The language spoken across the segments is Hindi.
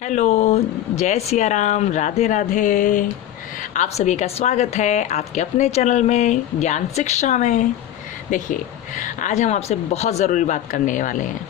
हेलो, जय सिया राम, राधे राधे। आप सभी का स्वागत है आपके अपने चैनल में ज्ञान शिक्षा में। देखिए, आज हम आपसे बहुत ज़रूरी बात करने वाले हैं,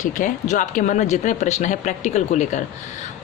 ठीक है। जो आपके मन में जितने प्रश्न हैं प्रैक्टिकल को लेकर,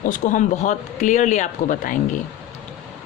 उसको हम बहुत क्लियरली आपको बताएंगे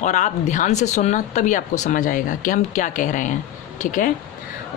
और आप ध्यान से सुनना, तभी आपको समझ आएगा कि हम क्या कह रहे हैं, ठीक है।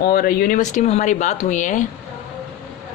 और यूनिवर्सिटी में हमारी बात हुई है,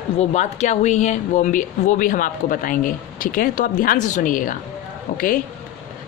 वो बात क्या हुई है वो भी हम आपको बताएंगे, ठीक है। तो आप ध्यान से सुनिएगा, ओके।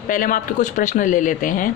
पहले हम आपके कुछ प्रश्न ले लेते हैं।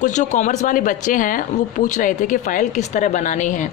कुछ जो कॉमर्स वाले बच्चे हैं वो पूछ रहे थे कि फ़ाइल किस तरह बनानी है,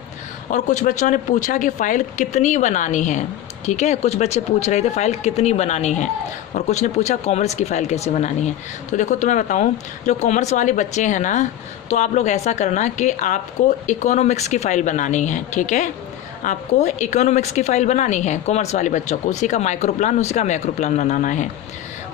और कुछ बच्चों ने पूछा कि फ़ाइल कितनी बनानी है, ठीक है। कुछ बच्चे पूछ रहे थे फ़ाइल कितनी बनानी है, और कुछ ने पूछा कॉमर्स की फ़ाइल कैसे बनानी है। तो देखो, तुम्हें बताऊं, जो कॉमर्स वाले बच्चे हैं ना, तो आप लोग ऐसा करना कि आपको इकोनॉमिक्स की फ़ाइल बनानी है, ठीक है। आपको इकोनॉमिक्स की फ़ाइल बनानी है कॉमर्स वाले बच्चों को। उसी का माइक्रो प्लान, उसी का मैक्रो प्लान बनाना है।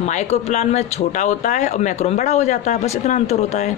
माइक्रो प्लान में छोटा होता है और मैक्रो में बड़ा हो जाता है, बस इतना अंतर होता है।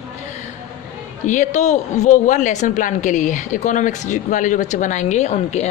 ये तो वो हुआ लेसन प्लान के लिए। इकोनॉमिक्स वाले जो बच्चे बनाएंगे, उनके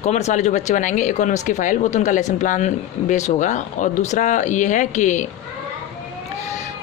कॉमर्स वाले जो बच्चे बनाएंगे इकोनॉमिक्स की फ़ाइल, वो तो उनका लेसन प्लान बेस होगा। और दूसरा ये है कि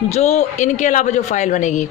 जो इनके अलावा जो फ़ाइल बनेगी,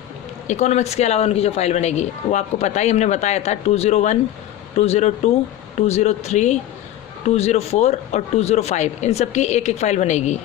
इकोनॉमिक्स के अलावा उनकी जो फ़ाइल बनेगी, वो आपको पता ही, हमने बताया था 201, 202, 203, 204 और 205, इन सब की एक एक फ़ाइल बनेगी,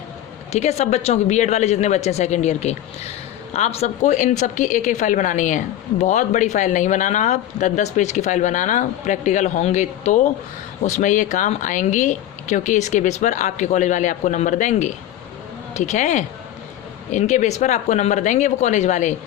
ठीक है। सब बच्चों की, बीएड वाले जितने बच्चे हैं सेकेंड ईयर के, आप सबको इन सब की एक एक फ़ाइल बनानी है। बहुत बड़ी फ़ाइल नहीं बनाना, आप 10-10 पेज की फ़ाइल बनाना। प्रैक्टिकल होंगे तो उसमें ये काम आएंगी, क्योंकि इसके बेस पर आपके कॉलेज वाले आपको नंबर देंगे, ठीक है। इनके बेस पर आपको नंबर देंगे वो कॉलेज वाले।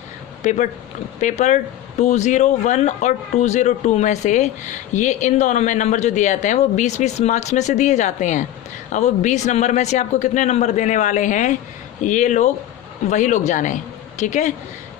पेपर 201 और 202 में से ये इन दोनों में नंबर जो दिए जाते हैं वो 20-20 मार्क्स में से दिए जाते हैं। अब वो 20 नंबर में से आपको कितने नंबर देने वाले हैं, ये लोग वही लोग जाने, ठीक है।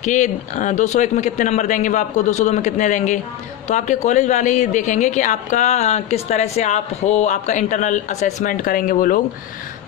कि 201 में कितने नंबर देंगे वो आपको, 202 में कितने देंगे, तो आपके कॉलेज वाले ही देखेंगे कि आपका किस तरह से आप हो। आपका इंटरनल असेसमेंट करेंगे वो लोग।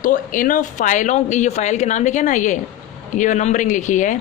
तो इन फाइलों, ये फ़ाइल के नाम देखिए ना, ये नंबरिंग लिखी है,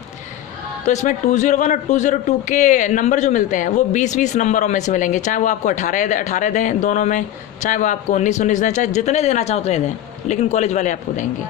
तो इसमें 201 और 202 के नंबर जो मिलते हैं वो 20-20 नंबरों में से मिलेंगे। चाहे वो आपको 18 दें दोनों में, चाहे वो आपको 19 दें, चाहे जितने देना चाहो उतने दें, लेकिन कॉलेज वाले आपको देंगे,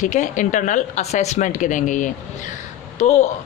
ठीक है। इंटरनल असेसमेंट के देंगे ये। तो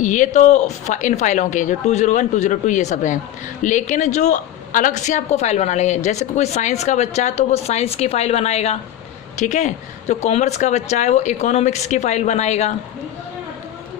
ये तो इन फाइलों के जो 201, 202 ये सब हैं। लेकिन जो अलग से आपको फ़ाइल बना लेंगे, जैसे कोई साइंस का बच्चा है तो वो साइंस की फ़ाइल बनाएगा, ठीक है। जो कॉमर्स का बच्चा है वो इकोनॉमिक्स की फ़ाइल बनाएगा,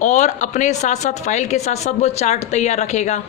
और अपने साथ साथ फ़ाइल के साथ साथ वो चार्ट तैयार रखेगा,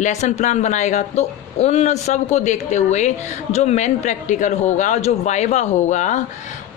लेसन प्लान बनाएगा। तो उन सब को देखते हुए जो मेन प्रैक्टिकल होगा, जो वाइवा होगा,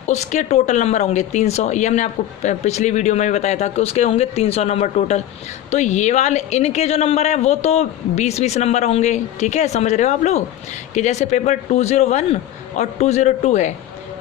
उसके टोटल नंबर होंगे 300। ये हमने आपको पिछली वीडियो में भी बताया था कि उसके होंगे 300 नंबर टोटल। तो ये वाले इनके जो नंबर हैं वो तो 20-20 नंबर होंगे, ठीक है। समझ रहे हो आप लोग कि जैसे पेपर 201 और 202 है,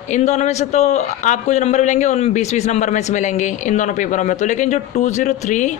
इन दोनों में से तो आपको जो नंबर मिलेंगे उनमें 20-20 नंबर में से मिलेंगे इन दोनों पेपरों में। तो लेकिन जो 203,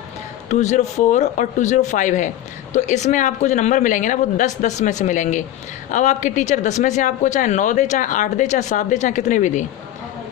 204 और 205 है, तो इसमें आपको जो नंबर मिलेंगे ना वो 10-10 में से मिलेंगे। अब आपके टीचर 10 में से आपको चाहे 9 दे, चाहे 8 दे, चाहे 7 दे, चाहे कितने भी दे,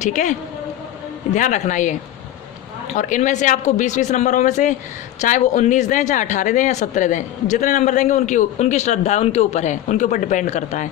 ठीक है। ध्यान रखना ये। और इनमें से आपको 20-20 नंबरों में से चाहे वो 19 दें, चाहे 18 दें या 17 दें, जितने नंबर देंगे उनकी श्रद्धा उनके ऊपर है, उनके ऊपर डिपेंड करता है।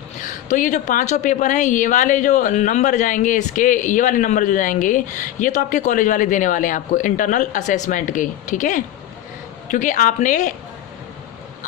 तो ये जो पांचों पेपर हैं, ये वाले जो नंबर जाएंगे इसके, ये वाले नंबर जो जाएंगे, ये तो आपके कॉलेज वाले देने वाले हैं आपको इंटरनल असेसमेंट के, ठीक है। क्योंकि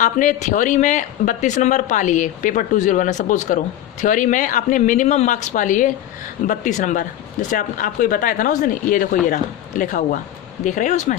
आपने थ्योरी में 32 नंबर पा लिए पेपर 201, सपोज करो थ्योरी में आपने मिनिमम मार्क्स पा लिए 32 नंबर। जैसे आपको ये बताया था ना उस दिन, ये देखो ये रहा लिखा हुआ, देख रहे हो उसमें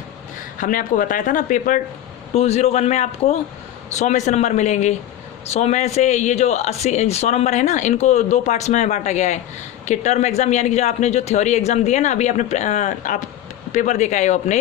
हमने आपको बताया था ना, पेपर 201 में आपको 100 में से नंबर मिलेंगे। 100 में से ये जो 100 नंबर है ना, इनको 2 पार्ट्स में बांटा गया है कि टर्म एग्ज़ाम, यानी कि जो आपने जो थ्योरी एग्ज़ाम दिया ना, अभी आप पेपर दे के आए हो अपने,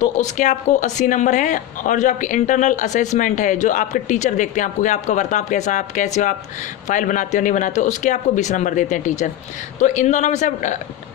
तो उसके आपको 80 नंबर हैं। और जो आपकी इंटरनल असेसमेंट है, जो आपके टीचर देखते हैं आपको कि आपका बर्ताव कैसा, आप कैसे हो, आप फाइल बनाते हो नहीं बनाते हो, उसके आपको 20 नंबर देते हैं टीचर। तो इन दोनों में से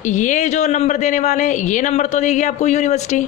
ये जो नंबर देने वाले हैं, ये नंबर तो देगी आपको यूनिवर्सिटी,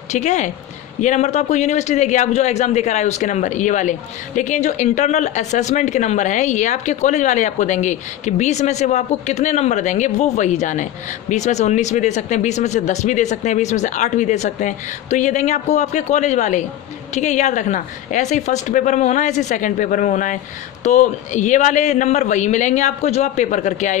ठीक है। ये नंबर तो आपको यूनिवर्सिटी देगी, आप जो एग्ज़ाम देकर आए उसके नंबर, ये वाले। लेकिन जो इंटरनल असेसमेंट के नंबर हैं, ये आपके कॉलेज वाले आपको देंगे कि 20 में से वो आपको कितने नंबर देंगे, वो वही जाने। 20 में से 19 भी दे सकते हैं, 20 में से 10 भी दे सकते हैं, 20 में से 8 भी दे सकते हैं। तो ये देंगे आपको आपके कॉलेज वाले, ठीक है, याद रखना। ऐसे ही फर्स्ट पेपर में होना है, ऐसे ही सेकंड पेपर में होना है। तो ये वाले नंबर वही मिलेंगे आपको जो आप पेपर करके आए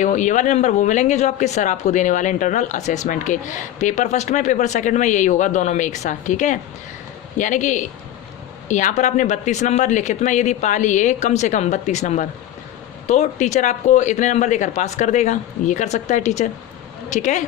हो, ये वाले नंबर वो मिलेंगे जो आपके सर आपको देने वाले इंटरनल असेसमेंट के। पेपर फर्स्ट में, पेपर सेकंड में यही होगा, दोनों में एक साथ, ठीक है। यानी कि यहाँ पर आपने 32 नंबर लिखित में यदि पा लिए, कम से कम 32 नंबर, तो टीचर आपको इतने नंबर देकर पास कर देगा। ये कर सकता है टीचर, ठीक है।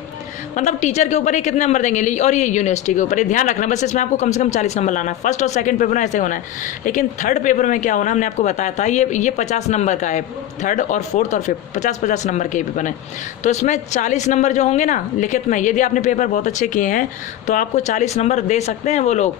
मतलब टीचर के ऊपर ये कितने नंबर देंगे, और ये यूनिवर्सिटी के ऊपर, ये ध्यान रखना। बस इसमें आपको कम से कम 40 नंबर लाना है। फर्स्ट और सेकंड पेपर में ऐसे होना है, लेकिन थर्ड पेपर में क्या होना, हमने आपको बताया था, ये 50 नंबर का है। थर्ड और फोर्थ और फिफ्थ 50-50 नंबर के पेपर है। तो इसमें 40 नंबर जो होंगे ना लिखित में, यदि आपने पेपर बहुत अच्छे किए हैं तो आपको 40 नंबर दे सकते हैं वो लोग,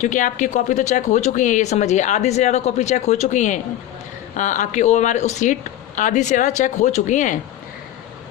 क्योंकि आपकी कॉपी तो चेक हो चुकी है। ये समझिए, आधी से ज़्यादा कॉपी चेक हो चुकी हैं आपकी, OMR सीट आधी से ज़्यादा चेक हो चुकी हैं।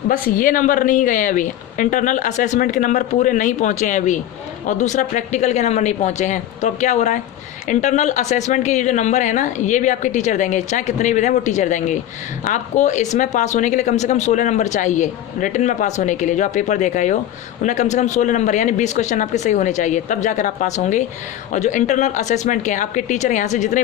बस ये नंबर नहीं गए हैं अभी, इंटरनल असेसमेंट के नंबर पूरे नहीं पहुँचे हैं अभी, और दूसरा प्रैक्टिकल के नंबर नहीं पहुँचे हैं। तो अब क्या हो रहा है, इंटरनल असेसमेंट के ये जो नंबर है ना, ये भी आपके टीचर देंगे, चाहे कितने भी दें वो टीचर देंगे आपको। इसमें पास होने के लिए कम से कम 16 नंबर चाहिए। रिटन में पास होने के लिए जो आप पेपर देख रहे हो, उन्हें कम से कम 16 नंबर यानी 20 क्वेश्चन आपके सही होने चाहिए, तब जाकर आप पास होंगे। और जो इंटरनल असेसमेंट के आपके टीचर यहाँ से जितने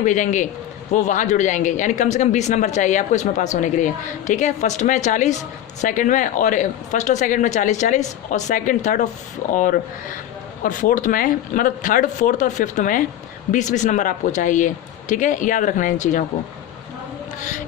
भेजेंगे वो वहाँ जुड़ जाएंगे, यानी कम से कम 20 नंबर चाहिए आपको इसमें पास होने के लिए, ठीक है। फर्स्ट में 40, सेकंड में, और फर्स्ट और सेकंड में 40-40, और सेकंड, थर्ड और फोर्थ में, मतलब थर्ड, फोर्थ और फिफ्थ में 20-20 नंबर आपको चाहिए, ठीक है। याद रखना है इन चीज़ों को।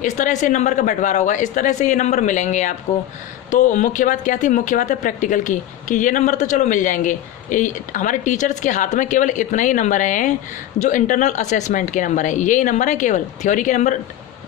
इस तरह से नंबर का बंटवारा होगा, इस तरह से ये नंबर मिलेंगे आपको। तो मुख्य बात क्या थी, मुख्य बात है प्रैक्टिकल की, कि ये नंबर तो चलो मिल जाएंगे। हमारे टीचर्स के हाथ में केवल इतना ही नंबर हैं जो इंटरनल असेसमेंट के नंबर हैं, यही नंबर है केवल। थ्योरी के नंबर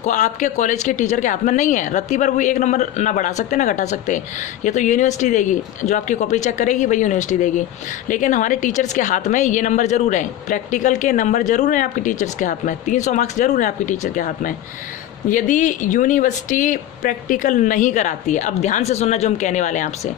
को आपके कॉलेज के टीचर के हाथ में नहीं है। रत्ती पर वो एक नंबर ना बढ़ा सकते ना घटा सकते, ये तो यूनिवर्सिटी देगी, जो आपकी कॉपी चेक करेगी वही यूनिवर्सिटी देगी। लेकिन हमारे टीचर्स के हाथ में ये नंबर जरूर है, प्रैक्टिकल के नंबर जरूर हैं आपके टीचर्स के हाथ में, 300 मार्क्स जरूर हैं आपके टीचर के हाथ में। यदि यूनिवर्सिटी प्रैक्टिकल नहीं कराती है, अब ध्यान से सुनना जो हम कहने वाले हैं आपसे,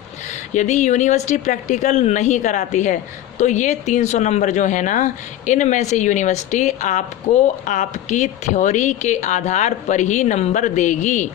यदि यूनिवर्सिटी प्रैक्टिकल नहीं कराती है तो ये 300 नंबर जो है ना, इनमें से यूनिवर्सिटी आपको आपकी थ्योरी के आधार पर ही नंबर देगी।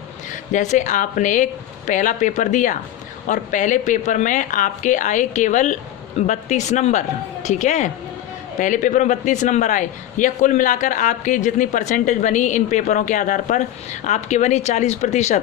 जैसे आपने एक पहला पेपर दिया और पहले पेपर में आपके आए केवल 32 नंबर, ठीक है, पहले पेपर में 32 नंबर आए, या कुल मिलाकर आपकी जितनी परसेंटेज बनी इन पेपरों के आधार पर आपकी बनी 40%,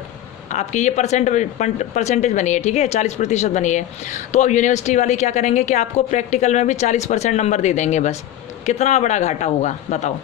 आपकी ये परसेंटेज बनी है, ठीक है, 40% बनी है। तो अब यूनिवर्सिटी वाले क्या करेंगे कि आपको प्रैक्टिकल में भी 40% नंबर दे देंगे। बस कितना बड़ा घाटा होगा बताओ।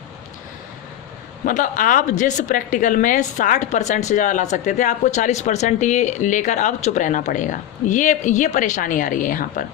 मतलब आप जिस प्रैक्टिकल में 60% से ज़्यादा ला सकते थे, आपको 40% ही लेकर अब चुप रहना पड़ेगा। ये परेशानी आ रही है यहाँ पर।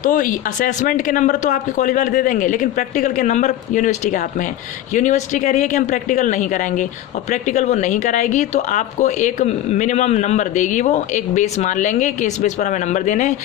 तो असेसमेंट के नंबर तो आपके कॉलेज वाले दे देंगे, लेकिन प्रैक्टिकल के नंबर यूनिवर्सिटी के हाथ में है। यूनिवर्सिटी कह रही है कि हम प्रैक्टिकल नहीं कराएंगे, और प्रैक्टिकल वो नहीं कराएगी तो आपको एक मिनिमम नंबर देगी, वो एक बेस मान लेंगे कि इस बेस पर हमें नंबर देने हैं,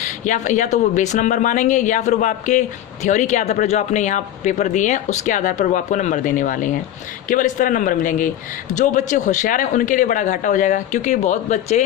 या तो वो बेस नंबर मानेंगे, या फिर वो आपके थ्योरी के आधार पर जो आपने यहाँ पेपर दिए हैं उसके आधार पर वो आपको नंबर देने वाले हैं। केवल इस तरह नंबर मिलेंगे। जो बच्चे होशियार हैं उनके लिए बड़ा घाटा हो जाएगा, क्योंकि बहुत बच्चे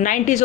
90 से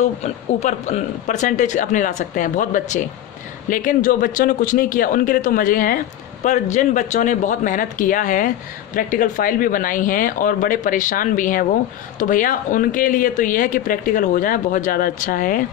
ऊपर परसेंटेज अपने ला सकते हैं, बहुत बच्चे। लेकिन जो बच्चों ने कुछ नहीं किया उनके लिए तो मज़े हैं, पर जिन बच्चों ने बहुत मेहनत किया है, प्रैक्टिकल फाइल भी बनाई हैं और बड़े परेशान भी हैं वो, तो भैया उनके लिए तो ये है कि प्रैक्टिकल हो जाए, बहुत ज़्यादा अच्छा है।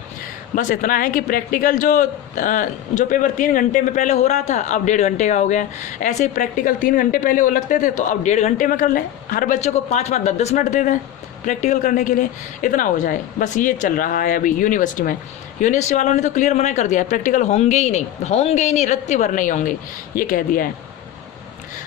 बस इतना है कि प्रैक्टिकल जो पेपर 3 घंटे में पहले हो रहा था अब 1.5 घंटे का हो गया। ऐसे ही प्रैक्टिकल 3 घंटे पहले वो लगते थे तो अब 1.5 घंटे में कर लें। हर बच्चे को 5-5, 10-10 मिनट दे दें प्रैक्टिकल करने के लिए, इतना हो जाए। बस ये चल रहा है अभी यूनिवर्सिटी में। यूनिवर्सिटी वालों ने तो क्लियर मना कर दिया है, प्रैक्टिकल होंगे ही नहीं, रत्ती भर नहीं होंगे, ये कह दिया है।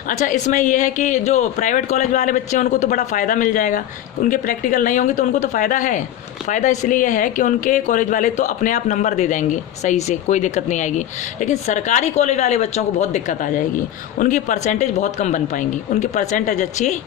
अच्छा, इसमें यह है कि जो प्राइवेट कॉलेज वाले बच्चे हैं उनको तो बड़ा फ़ायदा मिल जाएगा, उनके प्रैक्टिकल नहीं होंगे तो उनको तो फ़ायदा है। फ़ायदा इसलिए यह है कि उनके कॉलेज वाले तो अपने आप नंबर दे देंगे सही से, कोई दिक्कत नहीं आएगी। लेकिन सरकारी कॉलेज वाले बच्चों को बहुत दिक्कत आ जाएगी, उनकी परसेंटेज बहुत कम बन पाएंगी, उनकी परसेंटेज अच्छी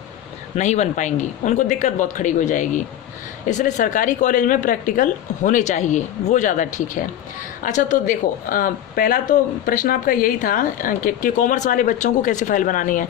नहीं बन पाएंगी, उनको दिक्कत बहुत खड़ी हो जाएगी। इसलिए सरकारी कॉलेज में प्रैक्टिकल होने चाहिए, वो ज़्यादा ठीक है। अच्छा, तो देखो पहला तो प्रश्न आपका यही था कि कॉमर्स वाले बच्चों को कैसे फाइल बनानी है।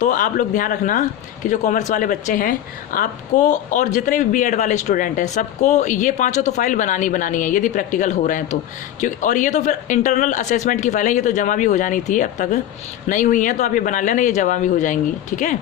तो आप लोग ध्यान रखना कि जो कॉमर्स वाले बच्चे हैं आपको, और जितने भी बीएड वाले स्टूडेंट हैं, सबको ये 5 तो फाइल बनानी है यदि प्रैक्टिकल हो रहे हैं तो। क्योंकि और ये तो फिर इंटरनल असेसमेंट की फाइलें, ये तो जमा भी हो जानी थी, अब तक नहीं हुई हैं, तो आप ये बना लेना, ये जमा भी हो जाएंगी, ठीक है।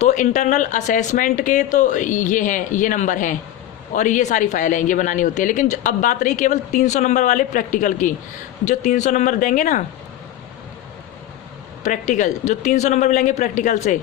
तो इंटरनल असेसमेंट के तो ये हैं, ये नंबर हैं, और ये सारी फाइल हैं, ये बनानी होती है। लेकिन अब बात रही केवल 300 नंबर वाले प्रैक्टिकल की, जो 300 नंबर देंगे ना, प्रैक्टिकल जो 300 नंबर मिलेंगे प्रैक्टिकल से।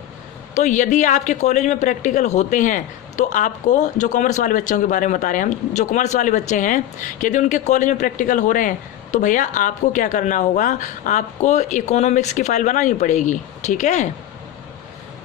तो यदि आपके कॉलेज में प्रैक्टिकल होते हैं तो आपको, जो कॉमर्स वाले बच्चों के बारे में बता रहे हैं हम, जो कॉमर्स वाले बच्चे हैं, यदि उनके कॉलेज में प्रैक्टिकल हो रहे हैं तो भैया आपको क्या करना होगा, आपको इकोनॉमिक्स की फ़ाइल बनानी पड़ेगी। ठीक है,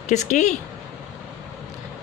किसकी?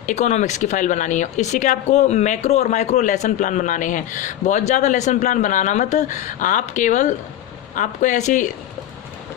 इकोनॉमिक्स की फ़ाइल बनानी है। इसी के आपको मैक्रो और माइक्रो लेसन प्लान बनाने हैं। बहुत ज़्यादा लेसन प्लान बनाना मत, आप केवल, आपको ऐसी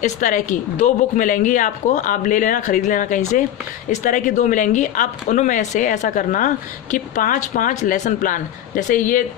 इस तरह की 2 बुक मिलेंगी आपको, आप ले लेना, ख़रीद लेना कहीं से, इस तरह की 2 मिलेंगी। आप उनमें से ऐसा करना कि 5-5 लेसन प्लान, जैसे ये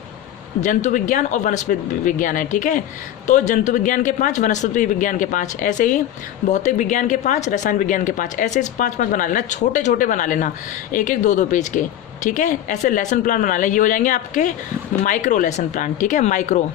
जंतु विज्ञान और वनस्पति विज्ञान है, ठीक है, तो जंतु विज्ञान के 5, वनस्पति विज्ञान के 5, ऐसे ही भौतिक विज्ञान के 5, रसायन विज्ञान के 5, ऐसे 5-5 बना लेना, छोटे छोटे बना लेना, 1-1, 2-2 पेज के। ठीक है, ऐसे लेसन प्लान बना लें, ये हो जाएंगे आपके माइक्रो लेसन प्लान। ठीक है, माइक्रो।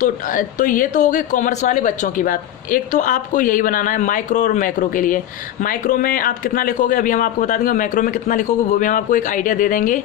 तो ये तो हो गई कॉमर्स वाले बच्चों की बात। एक तो आपको यही बनाना है माइक्रो और मैक्रो के लिए। माइक्रो में आप कितना लिखोगे अभी हम आपको बता देंगे, मैक्रो में कितना लिखोगे वो भी हम आपको एक आइडिया दे देंगे।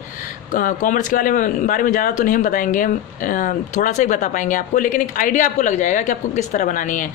कॉमर्स के बारे में ज़्यादा तो नहीं हम बताएंगे, हम थोड़ा सा ही बता पाएंगे आपको, लेकिन एक आइडिया आपको लग जाएगा कि आपको किस तरह बनानी है।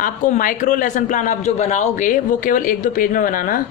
आपको माइक्रो लेसन प्लान आप जो बनाओगे वो केवल 1-2 पेज में बनाना,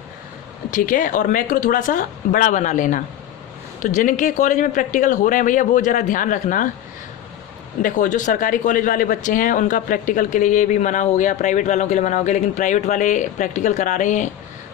ठीक है, और मैक्रो थोड़ा सा बड़ा बना लेना। तो जिनके कॉलेज में प्रैक्टिकल हो रहे हैं भैया वो ज़रा ध्यान रखना। देखो, जो सरकारी कॉलेज वाले बच्चे हैं उनका प्रैक्टिकल के लिए भी मना हो गया, प्राइवेट वालों के लिए मना हो गया, लेकिन प्राइवेट वाले प्रैक्टिकल करा रहे हैं,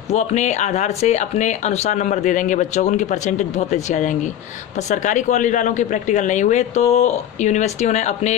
वो अपने आधार से अपने अनुसार नंबर दे देंगे बच्चों को, उनकी परसेंटेज बहुत अच्छी आ जाएंगी। पर सरकारी कॉलेज वालों के प्रैक्टिकल नहीं हुए तो यूनिवर्सिटी उन्हें अपने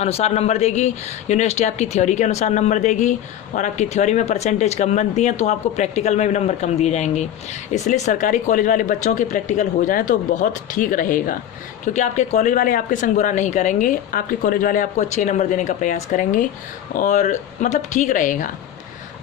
अनुसार नंबर देगी, यूनिवर्सिटी आपकी थ्योरी के अनुसार नंबर देगी, और आपकी थ्योरी में परसेंटेज कम बनती है तो आपको प्रैक्टिकल में भी नंबर कम दिए जाएंगे। इसलिए सरकारी कॉलेज वाले बच्चों के प्रैक्टिकल हो जाएँ तो बहुत ठीक रहेगा, क्योंकि आपके कॉलेज वाले आपके संग बुरा नहीं करेंगे, आपके कॉलेज वाले आपको अच्छे नंबर देने का प्रयास करेंगे और मतलब ठीक रहेगा।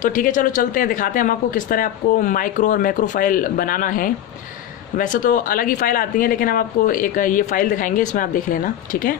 तो ठीक है, चलो चलते हैं, दिखाते हैं हम आपको किस तरह आपको माइक्रो और मैक्रो फाइल बनाना है। वैसे तो अलग ही फाइल आती हैं, लेकिन हम आपको एक ये फाइल दिखाएंगे, इसमें आप देख लेना। ठीक है,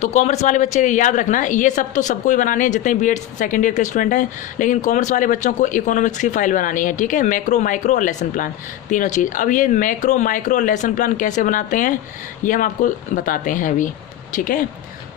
तो कॉमर्स वाले बच्चे याद रखना, ये सब तो सबको ही बनाने हैं जितने बीएड सेकेंड ईयर के स्टूडेंट हैं, लेकिन कॉमर्स वाले बच्चों को इकोनॉमिक्स की फाइल बनानी है। ठीक है, मैक्रो, माइक्रो और लेसन प्लान, तीनों चीज़। अब ये मैक्रो, माइक्रो और लेसन प्लान कैसे बनाते हैं ये हम आपको बताते हैं अभी। ठीक है,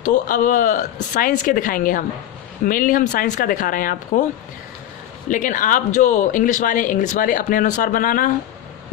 तो अब साइंस के दिखाएंगे हम, मेनली हम साइंस का दिखा रहे हैं आपको, लेकिन आप जो इंग्लिश वाले अपने अनुसार बनाना,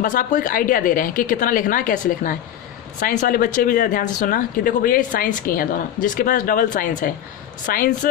बस आपको एक आइडिया दे रहे हैं कि कितना लिखना है, कैसे लिखना है। साइंस वाले बच्चे भी ज़रा ध्यान से सुना कि देखो भैया ये साइंस की हैं दोनों, जिसके पास डबल साइंस है, साइंस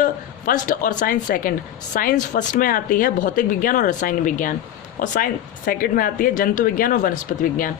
फर्स्ट और साइंस सेकंड। साइंस फर्स्ट में आती है भौतिक विज्ञान और रसायन विज्ञान, और साइंस सेकंड में आती है जंतु विज्ञान और वनस्पति विज्ञान।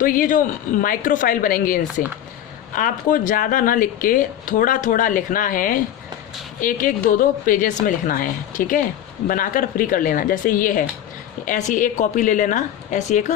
तो ये जो माइक्रो फाइल बनेंगे, इनसे आपको ज़्यादा ना लिख के थोड़ा थोड़ा लिखना है, 1-1, 2-2 पेजेस में लिखना है। ठीक है, बनाकर फ्री कर लेना। जैसे ये है, ऐसी एक कॉपी ले लेना, ऐसी एक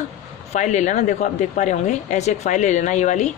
फ़ाइल ले लेना, देखो आप देख पा रहे होंगे, ऐसी एक फ़ाइल ले लेना ये वाली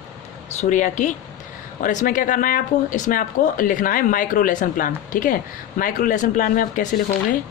सूर्या की, और इसमें क्या करना है आपको, इसमें आपको लिखना है माइक्रो लेसन प्लान। ठीक है, माइक्रो लेसन प्लान में आप कैसे लिखोगे,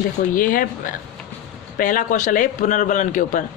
देखो ये है पहला कौशल है पुनर्बलन के ऊपर,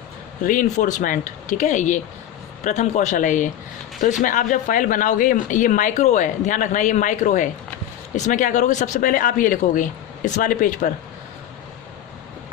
रीइंफोर्समेंट। ठीक है, ये प्रथम कौशल है ये। तो इसमें आप जब फाइल बनाओगे, ये माइक्रो है, ध्यान रखना ये माइक्रो है। इसमें क्या करोगे, सबसे पहले आप ये लिखोगे इस वाले पेज पर,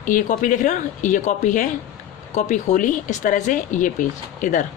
ये कॉपी देख रहे हो, ये कॉपी है, कॉपी खोली इस तरह से, ये पेज इधर,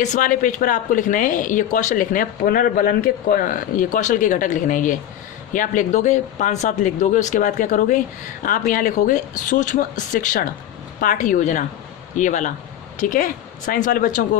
इस वाले पेज पर आपको लिखने हैं ये कौशल, लिखने हैं पुनर्बलन के, ये कौशल के घटक लिखने हैं। ये आप लिख दोगे, 5-7 लिख दोगे। उसके बाद क्या करोगे, आप यहाँ लिखोगे सूक्ष्म शिक्षण पाठ योजना, ये वाला। ठीक है, साइंस वाले बच्चों को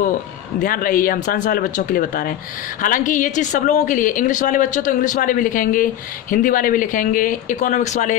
ध्यान रहिए, हम साइंस वाले बच्चों के लिए बता रहे हैं। हालांकि ये चीज़ सब लोगों के लिए, इंग्लिश वाले बच्चों तो इंग्लिश वाले भी लिखेंगे, हिंदी वाले भी लिखेंगे, इकोनॉमिक्स वाले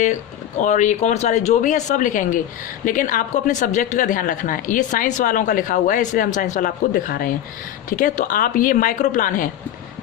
और ये कॉमर्स वाले जो भी हैं सब लिखेंगे, लेकिन आपको अपने सब्जेक्ट का ध्यान रखना है। ये साइंस वालों का लिखा हुआ है, इसलिए हम साइंस वाला आपको दिखा रहे हैं। ठीक है, तो आप ये माइक्रो प्लान है,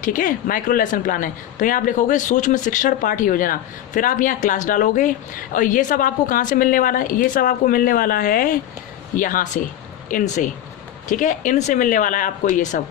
ठीक है, माइक्रो लेसन प्लान है, तो यहाँ आप लिखोगे सूक्ष्म शिक्षण पाठ योजना, फिर आप यहाँ क्लास डालोगे, और ये सब आपको कहाँ से मिलने वाला है, ये सब आपको मिलने वाला है यहाँ से, इनसे। ठीक है, इनसे मिलने वाला है आपको ये सब।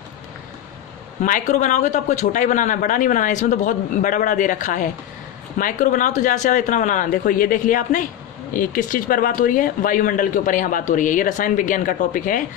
माइक्रो बनाओगे तो आपको छोटा ही बनाना है, बड़ा नहीं बनाना है, इसमें तो बहुत बड़ा बड़ा दे रखा है। माइक्रो बनाओ तो ज़्यादा से ज़्यादा इतना बनाना। देखो ये देख लिया आपने, ये किस चीज़ पर बात हो रही है, वायुमंडल के ऊपर यहाँ बात हो रही है। ये रसायन विज्ञान का टॉपिक है,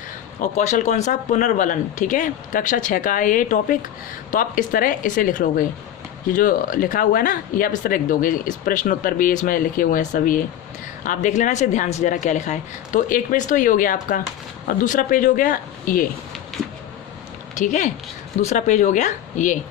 और कौशल कौन सा, पुनर्बलन। ठीक है, कक्षा 6 का है ये टॉपिक। तो आप इस तरह इसे लिख लोगे, ये जो लिखा हुआ है ना, ये आप इस तरह लिख दोगे। इस प्रश्न उत्तर भी इसमें लिखे हुए हैं सभी, ये आप देख लेना इसे ध्यान से ज़रा क्या लिखा है। तो एक पेज तो ये हो गया आपका, और दूसरा पेज हो गया ये, ठीक है, दूसरा पेज हो गया ये।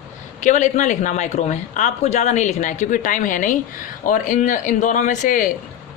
केवल इतना लिखना माइक्रो में, आपको ज़्यादा नहीं लिखना है क्योंकि टाइम है नहीं। और इन दोनों में से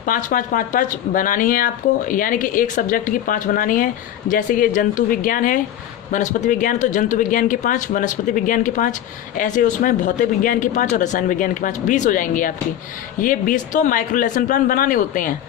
5 बनानी है आपको, यानी कि एक सब्जेक्ट की 5 बनानी है। जैसे ये जंतु विज्ञान है, वनस्पति विज्ञान, तो जंतु विज्ञान की 5, वनस्पति विज्ञान की 5, ऐसे उसमें भौतिक विज्ञान की 5 और रसायन विज्ञान की 5, 20 हो जाएंगी आपकी। ये 20 तो माइक्रो लेसन प्लान बनाने होते हैं।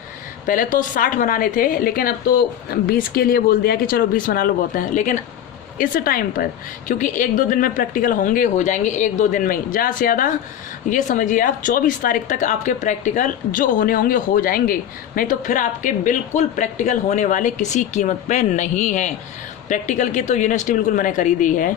पहले तो 60 बनाने थे, लेकिन अब तो 20 के लिए बोल दिया कि चलो 20 बना लो, बहुत है। लेकिन इस टाइम पर क्योंकि 1-2 दिन में प्रैक्टिकल होंगे, हो जाएंगे 1-2 दिन में ही, ज़्यादा से ज़्यादा ये समझिए आप 24 तारीख तक आपके प्रैक्टिकल जो होने होंगे हो जाएंगे। नहीं तो फिर आपके बिल्कुल प्रैक्टिकल होने वाले किसी कीमत पे नहीं है। प्रैक्टिकल की तो यूनिवर्सिटी बिल्कुल मैंने कर ही दी है।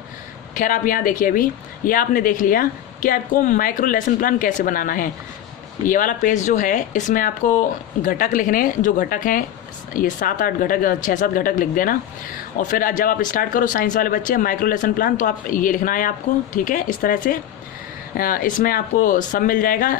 खैर आप यहाँ देखिए, अभी ये आपने देख लिया कि आपको माइक्रो लेसन प्लान कैसे बनाना है। ये वाला पेज जो है इसमें आपको घटक लिखने, जो घटक हैं ये 7-8 घटक, 6-7 घटक लिख देना। और फिर जब आप स्टार्ट करो साइंस वाले बच्चे माइक्रो लेसन प्लान, तो आप ये लिखना है आपको, ठीक है। इस तरह से इसमें आपको सब मिल जाएगा,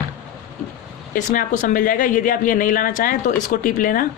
इसमें आपको सब मिल जाएगा। यदि आप ये नहीं लाना चाहें तो इसको टिप लेना,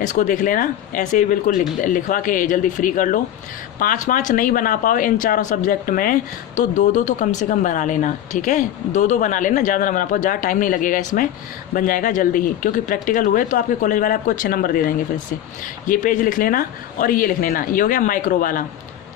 इसको देख लेना, ऐसे ही बिल्कुल लिखवा के जल्दी फ्री कर लो। 5-5 नहीं बना पाओ इन चारों सब्जेक्ट में तो 2-2 तो कम से कम बना लेना, ठीक है। 2-2 बना लेना, ज़्यादा ना बना पाओ, ज़्यादा टाइम नहीं लगेगा इसमें, बन जाएगा जल्दी ही। क्योंकि प्रैक्टिकल हुए तो आपके कॉलेज वाले आपको अच्छे नंबर दे देंगे। फिर से ये पेज लिख लेना और ये लिख लेना, ये हो गया माइक्रो वाला,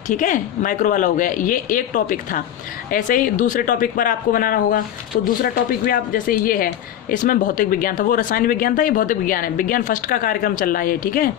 ठीक है। माइक्रो वाला हो गया, ये एक टॉपिक था। ऐसे ही दूसरे टॉपिक पर आपको बनाना होगा, तो दूसरा टॉपिक भी आप, जैसे ये है, इसमें भौतिक विज्ञान था, वो रसायन विज्ञान था, ये भौतिक विज्ञान है। विज्ञान फर्स्ट का कार्यक्रम चल रहा है, ठीक है।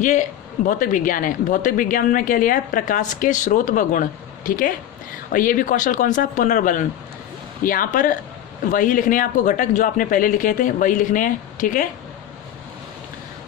ये भौतिक विज्ञान है। भौतिक विज्ञान में क्या लिया है, प्रकाश के स्रोत व गुण, ठीक है। और ये भी कौशल कौन सा, पुनर्बलन। यहाँ पर वही लिखने हैं आपको, घटक जो आपने पहले लिखे थे वही लिखने हैं, ठीक है।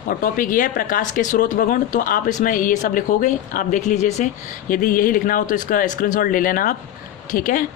और टॉपिक ये है प्रकाश के स्रोत व गुण, तो आप इसमें ये सब लिखोगे, आप देख लीजिए इसे। यदि यही लिखना हो तो इसका स्क्रीनशॉट ले लेना आप, ठीक है।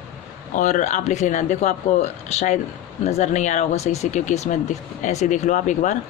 और आप लिख लेना। देखो आपको शायद नज़र नहीं आ रहा होगा सही से, क्योंकि इसमें ऐसे देख लो आप एक बार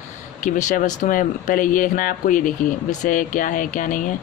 कि विषय वस्तु में पहले ये लिखना है आपको, ये देखिए विषय क्या है क्या नहीं है,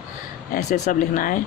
ऐसे सब लिखना है।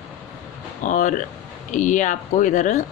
और ये आपको इधर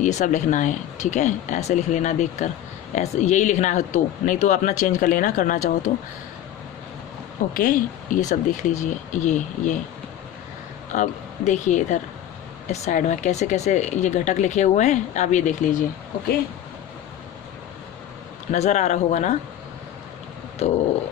ये सब लिखना है, ठीक है। ऐसे लिख लेना देखकर, ऐसे यही लिखना है, तो नहीं तो अपना चेंज कर लेना करना चाहो तो, ओके। ये सब देख लीजिए, ये अब देखिए इधर इस साइड में कैसे कैसे ये घटक लिखे हुए हैं, आप ये देख लीजिए, ओके। नज़र आ रहा होगा ना, तो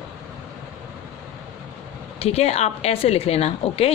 ठीक है, आप ऐसे लिख लेना, ओके।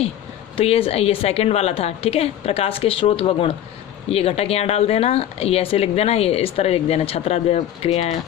तो ये सेकंड वाला था, ठीक है। प्रकाश के स्रोत व गुण, ये घटक यहाँ डाल देना, ये ऐसे लिख देना, ये इस तरह लिख देना, छात्राध्याय क्रियाएं।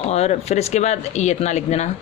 और फिर इसके बाद ये इतना लिख देना।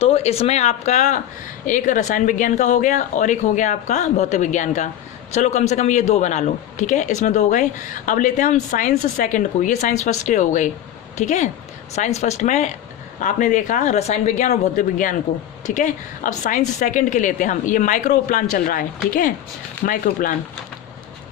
तो इसमें आपका एक रसायन विज्ञान का हो गया और एक हो गया आपका भौतिक विज्ञान का। चलो कम से कम ये 2 बना लो, ठीक है। इसमें 2 हो गए। अब लेते हैं हम साइंस सेकंड को, ये साइंस फर्स्ट के हो गए, ठीक है। साइंस फर्स्ट में आपने देखा रसायन विज्ञान और भौतिक विज्ञान को, ठीक है। अब साइंस सेकंड के लेते हैं हम, ये माइक्रो प्लान चल रहा है, ठीक है, माइक्रो प्लान।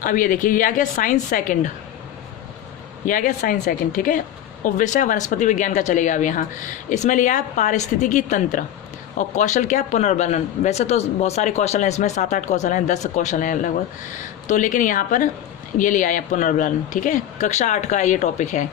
अब ये देखिए, ये आ गया साइंस सेकंड, ये आ गया साइंस सेकंड, ठीक है। और विषय वनस्पति विज्ञान का चलेगा अब यहाँ। इसमें लिया है पारिस्थितिकी तंत्र और कौशल क्या, पुनर्बलन। वैसे तो बहुत सारे कौशल हैं इसमें, 7-8 कौशल हैं, 10 कौशल हैं लगभग, तो लेकिन यहाँ पर ये लिया है पुनर्बलन, ठीक है। कक्षा 8 का ये टॉपिक है,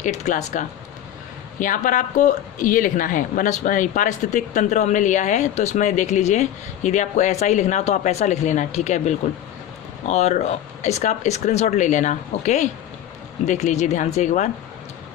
8th क्लास का। यहाँ पर आपको ये लिखना है पारिस्थितिक तंत्र हमने लिया है, तो इसमें देख लीजिए, यदि आपको ऐसा ही लिखना हो तो आप ऐसा लिख लेना, ठीक है, बिल्कुल। और इसका आप स्क्रीनशॉट ले लेना, ओके। देख लीजिए ध्यान से एक बार,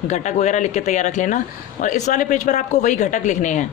घटक वगैरह लिख के तैयार रख लेना। और इस वाले पेज पर आपको वही घटक लिखने हैं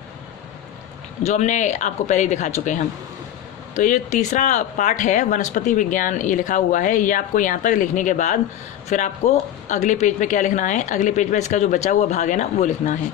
जो हमने आपको पहले ही दिखा चुके हैं हम। तो ये तीसरा पार्ट है वनस्पति विज्ञान, ये लिखा हुआ है। ये आपको यहाँ तक लिखने के बाद फिर आपको अगले पेज पे क्या लिखना है, अगले पेज पे इसका जो बचा हुआ भाग है ना वो लिखना है,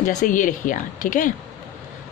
जैसे ये लिखिए, ठीक है।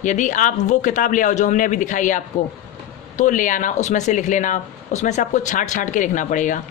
यदि आप वो किताब ले आओ जो हमने अभी दिखाई है आपको, तो ले आना, उसमें से लिख लेना आप, उसमें से आपको छाँट के लिखना पड़ेगा।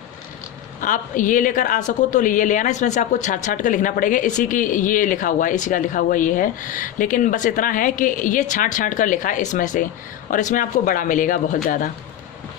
आप ये लेकर आ सको तो ये ले आना, इसमें से आपको छाँट कर लिखना पड़ेगा। इसी की ये लिखा हुआ है, इसी का लिखा हुआ ये है, लेकिन बस इतना है कि ये छाँट कर लिखा है इसमें से, और इसमें आपको बड़ा मिलेगा बहुत ज़्यादा।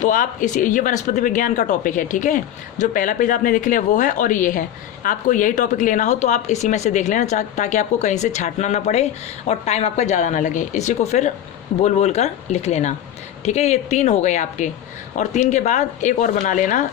तो आप ये वनस्पति विज्ञान का टॉपिक है, ठीक है। जो पहला पेज आपने देख लिया वो है, और ये है। आपको यही टॉपिक लेना हो तो आप इसी में से देख लेना, ताकि आपको कहीं से छाँटना ना पड़े और टाइम आपका ज़्यादा ना लगे। इसी को फिर बोल कर लिख लेना, ठीक है। ये 3 हो गए आपके, और 3 के बाद एक और बना लेना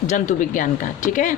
जंतु विज्ञान का, ठीक है।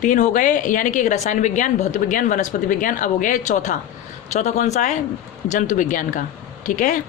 3 हो गए, यानी कि एक रसायन विज्ञान, भौतिक विज्ञान, वनस्पति विज्ञान। अब हो गया चौथा कौन सा है, जंतु विज्ञान का, ठीक है।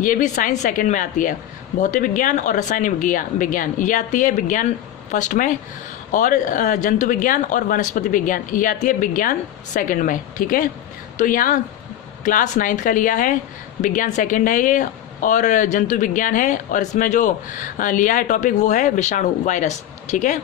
ये भी साइंस सेकंड में आती है। भौतिक विज्ञान और रसायनिक विज्ञान ये आती है विज्ञान फर्स्ट में, और जंतु विज्ञान और वनस्पति विज्ञान ये आती है विज्ञान सेकंड में। ठीक है, तो यहाँ क्लास 9th का लिया है, विज्ञान सेकंड है ये, और जंतु विज्ञान है, और इसमें जो लिया है टॉपिक वो है विषाणु वायरस। ठीक है,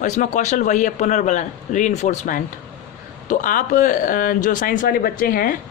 और इसमें कौशल वही है पुनर्बलन रीइंफोर्समेंट। तो आप जो साइंस वाले बच्चे हैं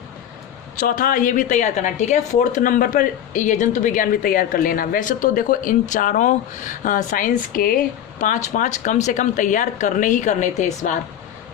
चौथा ये भी तैयार करना। ठीक है, 4th नंबर पर ये जंतु विज्ञान भी तैयार कर लेना। वैसे तो देखो इन चारों साइंस के 5-5 कम से कम तैयार करने ही करने थे इस बार,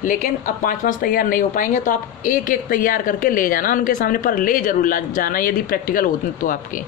लेकिन अब 5-5 तैयार नहीं हो पाएंगे, तो आप एक एक तैयार करके ले जाना उनके सामने, पर ले ज़रूर ला जाना यदि प्रैक्टिकल होते तो आपके।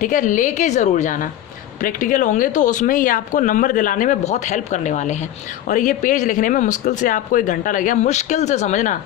ठीक है, लेके ज़रूर जाना, प्रैक्टिकल होंगे तो उसमें ये आपको नंबर दिलाने में बहुत हेल्प करने वाले हैं। और ये पेज लिखने में मुश्किल से आपको 1 घंटा लगेगा, मुश्किल से समझना।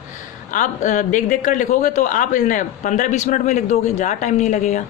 आप देख देख कर लिखोगे तो आप इन्हें 15-20 मिनट में लिख दोगे, ज़्यादा टाइम नहीं लगेगा।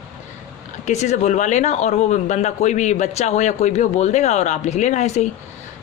किसी से बुलवा लेना और वो बंदा कोई भी बच्चा हो या कोई भी हो बोल देगा और आप लिख लेना ऐसे ही।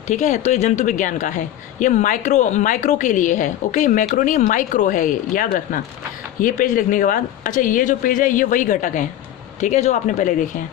ठीक है, तो ये जंतु विज्ञान का है, ये माइक्रो के लिए है। ओके, मैक्रो नहीं माइक्रो है ये, याद रखना। ये पेज लिखने के बाद अच्छा ये जो पेज है ये वही घटक हैं। ठीक है, जो आपने पहले देखे हैं।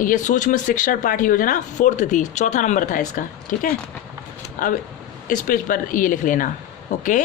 ये सूक्ष्म शिक्षण पाठ्य योजना 4th थी, 4था नंबर था इसका। ठीक है, अब इस पेज पर ये लिख लेना। ओके,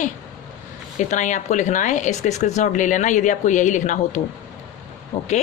इतना ही आपको लिखना है, इसके स्क्रीनशॉट ले लेना यदि आपको यही लिखना हो तो। ओके,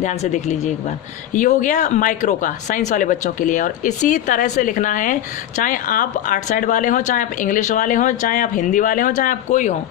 ध्यान से देख लीजिए एक बार। ये हो गया माइक्रो का, साइंस वाले बच्चों के लिए। और इसी तरह से लिखना है, चाहे आप आर्ट साइड वाले हों, चाहे आप इंग्लिश वाले हों, चाहे आप हिंदी वाले हों, चाहे आप कोई हों,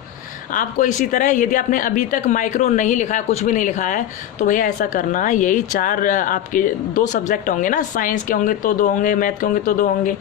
आपको इसी तरह। यदि आपने अभी तक माइक्रो नहीं लिखा है, कुछ भी नहीं लिखा है, तो भैया ऐसा करना, यही 4 आपके 2 सब्जेक्ट होंगे ना, साइंस के होंगे तो 2 होंगे, मैथ के होंगे तो 2 होंगे,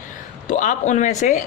तो आप उनमें से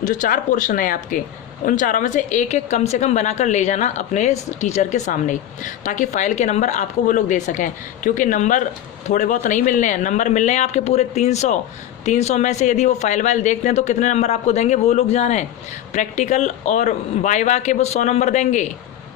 जो 4 पोर्शन है आपके, उन चारों में से एक एक कम से कम बनाकर ले जाना अपने टीचर के सामने, ताकि फाइल के नंबर आपको वो लोग दे सकें। क्योंकि नंबर थोड़े बहुत नहीं मिलने हैं, नंबर मिलने हैं आपके पूरे 300 में से यदि वो फाइल देखते हैं तो कितने नंबर आपको देंगे वो लोग जाने। प्रैक्टिकल और वाइवा के वो 100 नंबर देंगे,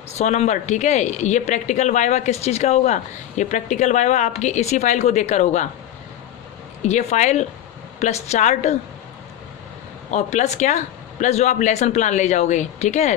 100 नंबर। ठीक है, ये प्रैक्टिकल वाइवा किस चीज़ का होगा? ये प्रैक्टिकल वाइवा आपकी इसी फाइल को देखकर होगा। ये फाइल प्लस चार्ट और प्लस क्या, प्लस जो आप लेसन प्लान ले जाओगे। ठीक है,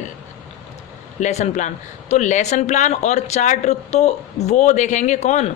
लेसन प्लान, तो लेसन प्लान और चार्ट तो वो देखेंगे कौन,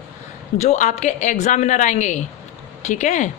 जो आपके एग्जामिनर आएंगे। ठीक है,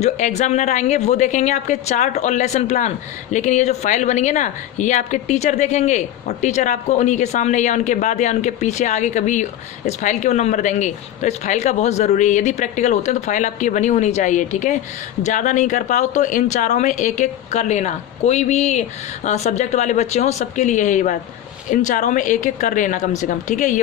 जो एग्जामिनर आएंगे वो देखेंगे आपके चार्ट और लेसन प्लान, लेकिन ये जो फाइल बनेंगे ना ये आपके टीचर देखेंगे, और टीचर आपको उन्हीं के सामने या उनके बाद या उनके पीछे आगे कभी इस फाइल के वो नंबर देंगे। तो इस फाइल का बहुत ज़रूरी है, यदि प्रैक्टिकल होते हैं तो फाइल आपकी बनी होनी चाहिए। ठीक है, ज़्यादा नहीं कर पाओ तो इन चारों में एक एक कर लेना, कोई भी सब्जेक्ट वाले बच्चे हों सबके लिए है ये बात, इन चारों में एक एक कर लेना कम से कम। ठीक है, ये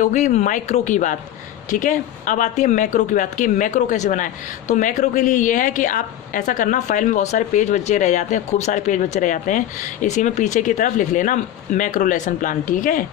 होगी माइक्रो की बात। ठीक है, अब आती है मैक्रो की बात कि मैक्रो कैसे बनाएं। तो मैक्रो के लिए ये है कि आप ऐसा करना, फाइल में बहुत सारे पेज बच्चे रह जाते हैं, खूब सारे पेज बच्चे रह जाते हैं, इसी में पीछे की तरफ लिख लेना मैक्रो लेसन प्लान। ठीक है,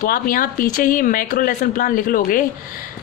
तो आप यहाँ पीछे ही मैक्रो लेसन प्लान लिख लोगे,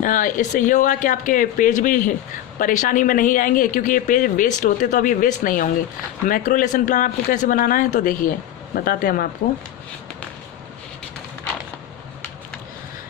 इससे ये होगा कि आपके पेज भी परेशानी में नहीं जाएंगे, क्योंकि ये पेज वेस्ट होते तो अब ये वेस्ट नहीं होंगे। मैक्रो लेसन प्लान आपको कैसे बनाना है तो देखिए बताते हैं हम आपको।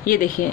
ये देखिए,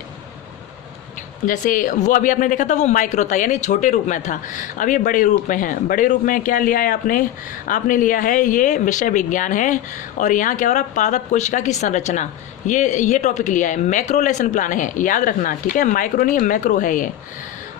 जैसे वो अभी आपने देखा था वो माइक्रो था, यानी छोटे रूप में था, अब ये बड़े रूप में है। बड़े रूप में क्या लिया है आपने लिया है ये विषय विज्ञान है, और यहाँ क्या हो रहा है, पादप कोशिका की संरचना, ये टॉपिक लिया है। मैक्रो लेसन प्लान है, याद रखना। ठीक है, माइक्रो नहीं है, मैक्रो है ये।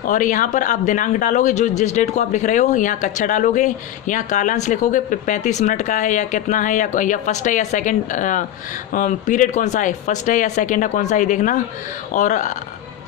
और यहाँ पर आप दिनांक डालोगे, जो जिस डेट को आप लिख रहे हो, यहाँ कक्षा डालोगे, यहाँ कालांश लिखोगे, 35 मिनट का है या कितना है, या फर्स्ट है या सेकंड, पीरियड कौन सा है, फर्स्ट है या सेकंड है कौन सा, ये देखना, और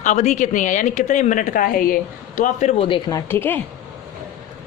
अवधि कितनी है, यानी कितने मिनट का है ये, तो आप फिर वो देखना। ठीक है,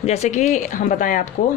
जैसे कि हम बताएं आपको,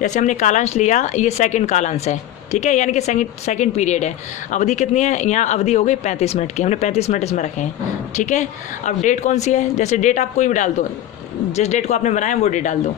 जैसे हमने कालांश लिया, ये सेकंड कालांश है। ठीक है, यानी कि सेकंड पीरियड है। अवधि कितनी है, यहाँ अवधि हो गई 35 मिनट की, हमने 35 मिनट इसमें रखे हैं। ठीक है, अब डेट कौन सी है, जैसे डेट आप कोई भी डाल दो, जिस डेट को आपने बनाया वो डेट डाल दो।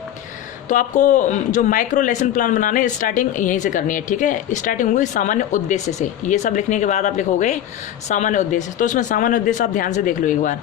तो आपको जो माइक्रो लेसन प्लान बनाने स्टार्टिंग यहीं से करनी है। ठीक है, स्टार्टिंग होगी सामान्य उद्देश्य से। ये सब लिखने के बाद आप लिखोगे सामान्य उद्देश्य, तो उसमें सामान्य उद्देश्य आप ध्यान से देख लो एक बार।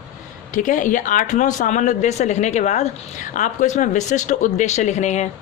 ठीक है, ये 8-9 सामान्य उद्देश्य लिखने के बाद आपको इसमें विशिष्ट उद्देश्य लिखने हैं।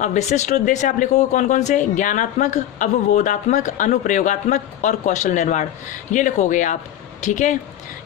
अब विशिष्ट उद्देश्य आप लिखोगे कौन कौन से, ज्ञानात्मक, अवबोधात्मक, अनुप्रयोगात्मक और कौशल निर्माण, ये लिखोगे आप। ठीक है,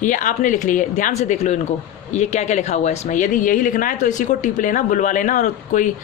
ये आपने लिख ली है, ध्यान से देख लो इनको, ये क्या क्या लिखा हुआ है इसमें। यदि यही लिखना है तो इसी को टिप लेना, बुलवा लेना, और कोई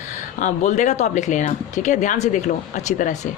बोल देगा तो आप लिख लेना। ठीक है, ध्यान से देख लो अच्छी तरह से।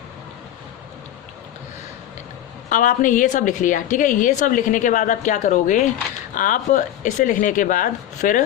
अब आपने ये सब लिख लिया, ठीक है। ये सब लिखने के बाद आप क्या करोगे, आप इसे लिखने के बाद फिर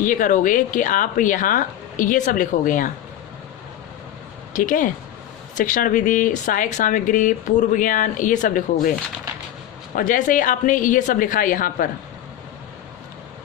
ये करोगे कि आप यहाँ ये सब लिखोगे यहाँ, ठीक है। शिक्षण विधि, सहायक सामग्री, पूर्व ज्ञान, ये सब लिखोगे। और जैसे ही आपने ये सब लिखा यहाँ पर,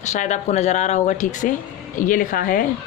शायद आपको नज़र आ रहा होगा ठीक से, ये लिखा है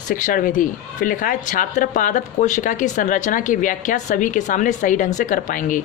शिक्षण विधि, फिर लिखा है छात्र पादप कोशिका की संरचना की व्याख्या सभी के सामने सही ढंग से कर पाएंगे।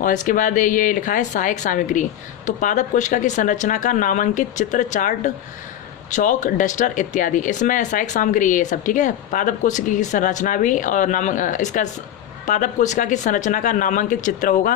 और इसके बाद ये लिखा है सहायक सामग्री, तो पादप कोशिका की संरचना का नामांकित चित्र, चार्ट, चौक, डस्टर इत्यादि, इसमें सहायक सामग्री ये सब, ठीक है। पादप कोशिका की संरचना भी और इसका पादप कोशिका की संरचना का नामांकित चित्र होगा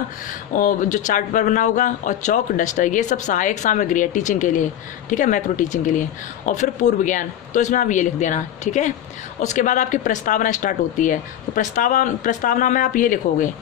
और जो चार्ट पर बना होगा, और चौक, डस्टर, ये सब सहायक सामग्री है टीचिंग के लिए, ठीक है, मैक्रो टीचिंग के लिए। और फिर पूर्व ज्ञान, तो इसमें आप ये लिख देना, ठीक है। उसके बाद आपकी प्रस्तावना स्टार्ट होती है, तो प्रस्तावना में आप ये लिखोगे,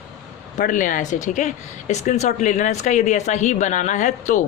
पढ़ लेना ऐसे, ठीक है। स्क्रीनशॉट ले लेना इसका, यदि ऐसा ही बनाना है तो।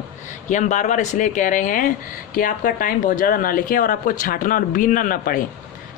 ये हम बार बार इसलिए कह रहे हैं कि आपका टाइम बहुत ज़्यादा ना लिखें और आपको छांटना और बीनना ना पड़े,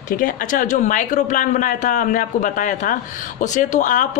ठीक है। अच्छा, जो माइक्रो प्लान बनाया था, हमने आपको बताया था, उसे तो आप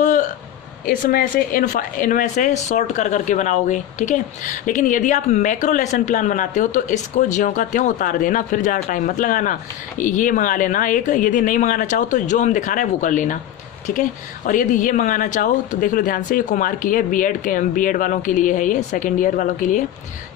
इसमें से इनमें से सॉर्ट कर करके बनाओगे, ठीक है। लेकिन यदि आप मैक्रो लेसन प्लान बनाते हो तो इसको ज्यों का त्यों उतार देना, फिर ज़्यादा टाइम मत लगाना। ये मंगा लेना एक, यदि नहीं मंगाना चाहो तो जो हम दिखा रहे हैं वो कर लेना, ठीक है। और यदि ये मंगाना चाहो तो देख लो ध्यान से, ये कुमार की है, बीएड वालों के लिए है, ये सेकेंड ईयर वालों के लिए,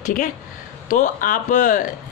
ठीक है। तो आप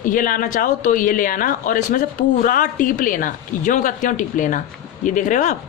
ये लाना चाहो तो ये ले आना और इसमें से पूरा टीप लेना, ज्यों का त्यों टीप लेना। ये देख रहे हो आप,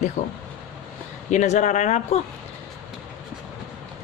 देखो ये नज़र आ रहा है ना आपको,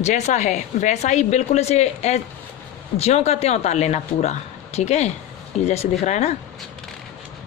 जैसा है वैसा ही बिल्कुल इसे ज्यों का त्यों उतार लेना पूरा, ठीक है। ये जैसे दिख रहा है ना,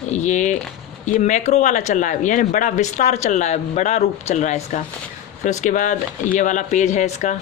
ये मैक्रो वाला चल रहा है, यानी बड़ा विस्तार चल रहा है, बड़ा रूप चल रहा है इसका। फिर उसके बाद ये वाला पेज है इसका,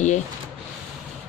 ये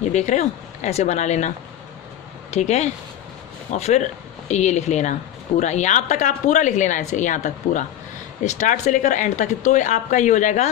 देख रहे हो, ऐसे बना लेना, ठीक है। और फिर ये लिख लेना पूरा, यहाँ तक आप पूरा लिख लेना ऐसे, यहाँ तक पूरा, स्टार्ट से लेकर एंड तक। तो आपका ये हो जाएगा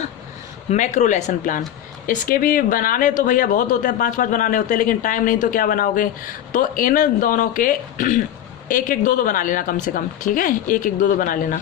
मैक्रो लेसन प्लान। इसके भी बनाने तो भैया बहुत होते हैं, 5-5 बनाने होते हैं, लेकिन टाइम नहीं तो क्या बनाओगे। तो इन दोनों के एक एक दो बना लेना कम से कम, ठीक है, एक एक दो बना लेना।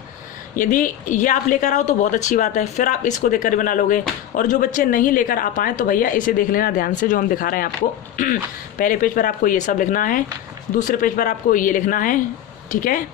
यदि ये आप लेकर आओ तो बहुत अच्छी बात है, फिर आप इसको देखकर बना लोगे। और जो बच्चे नहीं लेकर आ पाएँ तो भैया इसे देख लेना ध्यान से, जो हम दिखा रहे हैं आपको। पहले पेज पर आपको ये सब लिखना है, दूसरे पेज पर आपको ये लिखना है, ठीक है,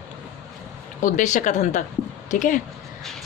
उद्देश्य कथन तक, ठीक है।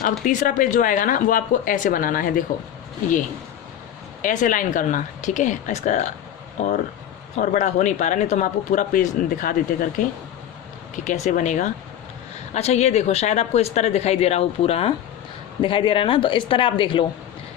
अब तीसरा पेज जो आएगा ना, वो आपको ऐसे बनाना है, देखो ये ऐसे लाइन करना, ठीक है। इसका और बड़ा हो नहीं पा रहा, नहीं तो हम आपको पूरा पेज दिखा देते करके कि कैसे बनेगा। अच्छा ये देखो, शायद आपको इस तरह दिखाई दे रहा हो, पूरा दिखाई दे रहा है ना, तो इस तरह आप देख लो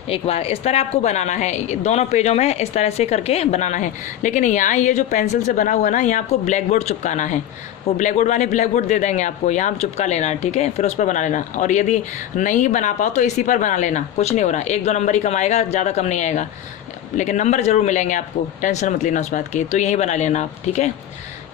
एक बार, इस तरह आपको बनाना है, दोनों पेजों में इस तरह से करके बनाना है। लेकिन यहाँ ये जो पेंसिल से बना हुआ है ना, यहाँ आपको ब्लैक बोर्ड चिपकाना है, वो ब्लैक बोर्ड वाले ब्लैक बोर्ड दे देंगे आपको, यहाँ चिपका लेना, ठीक है। फिर उस पर बना लेना, और यदि नहीं बना पाओ तो इसी पर बना लेना, कुछ नहीं हो रहा, 1-2 नंबर ही कमाएगा, ज़्यादा कम नहीं आएगा, लेकिन नंबर ज़रूर मिलेंगे आपको, टेंशन मत लेना उस बात की। तो यही बना लेना आप, ठीक है।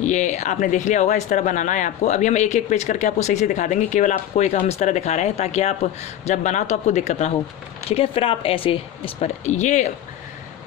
ये आपने देख लिया होगा, इस तरह बनाना है आपको। अभी हम एक एक पेज करके आपको सही से दिखा देंगे, केवल आपको एक हम इस तरह दिखा रहे हैं ताकि आप जब बनाओ तो आपको दिक्कत ना हो, ठीक है। फिर आप ऐसे इस पर, ये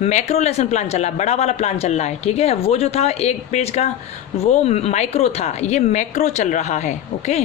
मैक्रो लेसन प्लान चल रहा है, बड़ा वाला प्लान चल रहा है, ठीक है। वो जो था एक पेज का वो माइक्रो था, ये मैक्रो चल रहा है, ओके।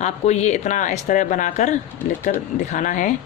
आपको ये इतना इस तरह बनाकर लिख कर दिखाना है।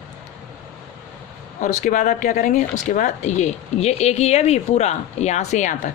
और उसके बाद आप क्या करेंगे, उसके बाद ये एक ही है अभी पूरा, यहाँ से यहाँ तक,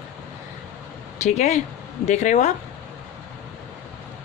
ठीक है, देख रहे हो आप,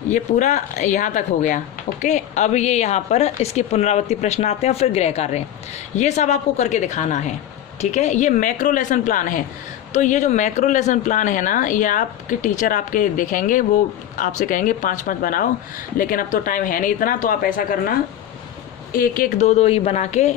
ये पूरा यहाँ तक हो गया, ओके। अब ये यहाँ पर इसके पुनरावृत्ति प्रश्न आते हैं और फिर गृह कार्य, ये सब आपको करके दिखाना है, ठीक है। ये मैक्रो लेसन प्लान है। तो ये जो मैक्रो लेसन प्लान है ना, ये आपके टीचर आपके देखेंगे, वो आपसे कहेंगे 5-5 बनाओ, लेकिन अब तो टाइम है नहीं इतना, तो आप ऐसा करना, 1-1, 2-2 ही बना के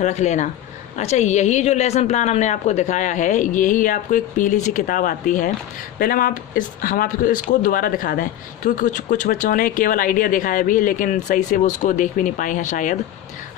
रख लेना। अच्छा, यही जो लेसन प्लान हमने आपको दिखाया है, यही आपको एक पीली सी किताब आती है। पहले हम आपको इसको दोबारा दिखा दें, क्योंकि कुछ बच्चों ने केवल आइडिया देखा है भी, लेकिन सही से वो उसको देख भी नहीं पाए हैं शायद,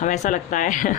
हमें ऐसा लगता है।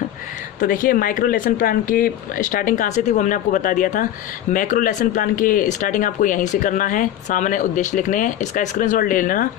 तो देखिए, माइक्रो लेसन प्लान की स्टार्टिंग कहाँ से थी वो हमने आपको बता दिया था। मैक्रो लेसन प्लान की स्टार्टिंग आपको यहीं से करना है, सामने उद्देश्य लिखने हैं। इसका स्क्रीनशॉट ले लेना,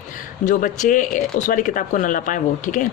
जो बच्चे उस वाली किताब को न ला पाएँ वो, ठीक है।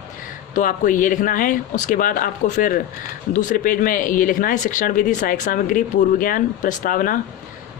तो आपको ये लिखना है। उसके बाद आपको फिर दूसरे पेज में ये लिखना है, शिक्षण विधि, सहायक सामग्री, पूर्व ज्ञान, प्रस्तावना,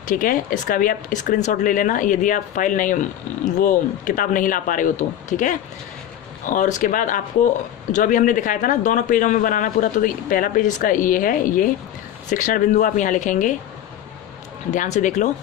ठीक है। इसका भी आप स्क्रीनशॉट ले लेना, यदि आप फाइल नहीं, वो किताब नहीं ला पा रहे हो तो, ठीक है। और उसके बाद आपको जो अभी हमने दिखाया था ना दोनों पेजों में बनाना पूरा, तो पहला पेज इसका ये है, ये शिक्षण बिंदु आप यहाँ लिखेंगे, ध्यान से देख लो,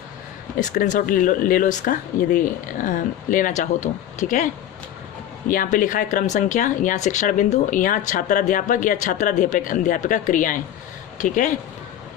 स्क्रीनशॉट ले लो इसका यदि लेना चाहो तो, ठीक है। यहाँ पे लिखा है क्रम संख्या, यहाँ शिक्षण बिंदु, यहाँ छात्राध्यापक या छात्राध्यापिका क्रियाएं, ठीक है,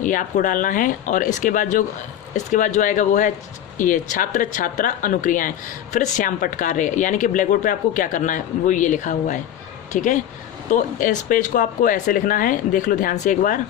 ये आपको डालना है। और इसके बाद जो आएगा वो है ये छात्र छात्रा अनुक्रियाएं, फिर श्यामपट्ट कार्य, यानी कि ब्लैक बोर्ड पे आपको क्या करना है वो ये लिखा हुआ है, ठीक है। तो इस पेज को आपको ऐसे लिखना है, देख लो ध्यान से एक बार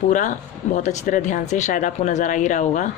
पूरा, बहुत अच्छी तरह ध्यान से, शायद आपको नज़र आ ही रहा होगा।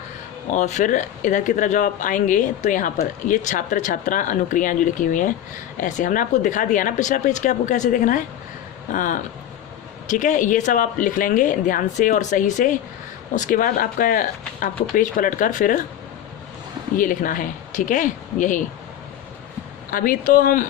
और फिर इधर की तरफ जब आप आएंगे तो यहाँ पर ये छात्र छात्रा अनुक्रियाएं जो लिखी हुई हैं, ऐसे हमने आपको दिखा दिया ना पिछला पेज के आपको कैसे देखना है, ठीक है। ये सब आप लिख लेंगे ध्यान से और सही से। उसके बाद आपको पेज पलट कर फिर ये लिखना है, ठीक है। यही अभी तो हम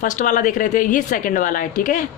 फर्स्ट वाला देख रहे थे, ये सेकंड वाला है, ठीक है।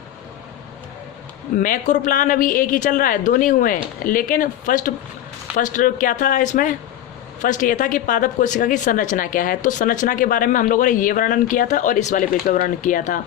मैक्रो प्लान अभी एक ही चल रहा है, दो नहीं हुए हैं, लेकिन फर्स्ट क्या था इसमें, फर्स्ट ये था कि पादप कोशिका की संरचना क्या है, तो संरचना के बारे में हम लोगों ने ये वर्णन किया था और इस वाले पेज पर वर्णन किया था,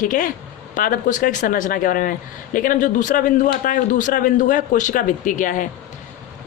ठीक है, पादप कोशिका की संरचना के बारे में। लेकिन अब जो दूसरा बिंदु आता है, वो दूसरा बिंदु है कोशिका भित्ति क्या है।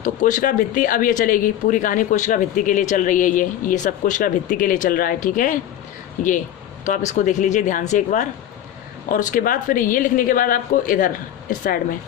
तो कोशिका भित्ति अब ये चलेगी, पूरी कहानी कोशिका भित्ति के लिए चल रही है, ये सब कोशिका भित्ति के लिए चल रहा है, ठीक है। ये तो आप इसको देख लीजिए ध्यान से एक बार। और उसके बाद फिर ये लिखने के बाद आपको इधर इस साइड में,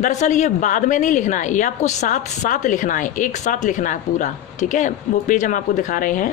दरअसल ये बाद में नहीं लिखना है, ये आपको साथ साथ लिखना है, एक साथ लिखना है पूरा, ठीक है। वो पेज हम आपको दिखा रहे हैं,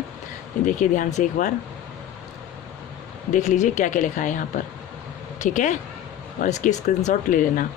ये देखिए ध्यान से एक बार देख लीजिए क्या क्या लिखा है यहाँ पर, ठीक है। और इसकी स्क्रीनशॉट ले लेना।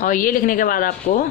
और ये लिखने के बाद आपको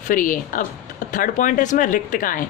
फिर ये, अब थर्ड पॉइंट है इसमें रिक्तकाएँ,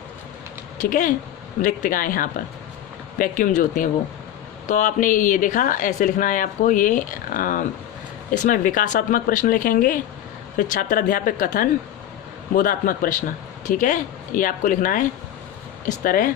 ठीक है, रिक्तकाएँ यहाँ पर वैक्यूम जो होती हैं वो। तो आपने ये देखा ऐसे लिखना है आपको, ये इसमें विकासात्मक प्रश्न लिखेंगे, फिर छात्राध्यापक कथन, बोधात्मक प्रश्न, ठीक है, ये आपको लिखना है इस तरह।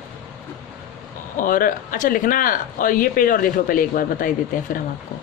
और अच्छा लिखना, और ये पेज और देख लो पहले एक बार, बता ही देते हैं फिर हम आपको।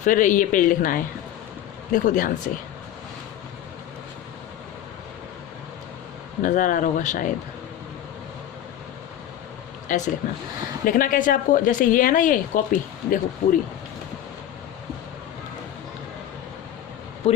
फिर ये पेज लिखना है, देखो ध्यान से, नज़र आ रहा होगा शायद, ऐसे लिखना कैसे आपको, जैसे ये है ना ये कॉपी, देखो पूरी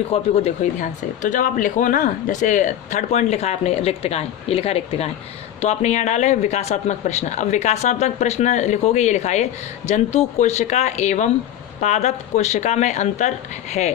कॉपी को देखो ही ध्यान से। तो जब आप लिखो ना, जैसे थर्ड पॉइंट लिखा है आपने रिक्तकाएँ, ये लिखा है रिक्तकाएँ, तो आपने यहाँ डाले विकासात्मक प्रश्न। अब विकासात्मक प्रश्न लिखोगे, ये लिखा है जंतु कोशिका एवं पादप कोशिका में अंतर है,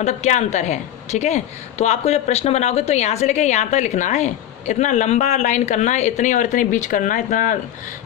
मतलब क्या अंतर है, ठीक है। तो आपको जब प्रश्न बनाओगे तो यहाँ से लेकर यहाँ तक लिखना है, इतना लंबा लाइन करना है, इतनी और इतनी बीच करना है, इतना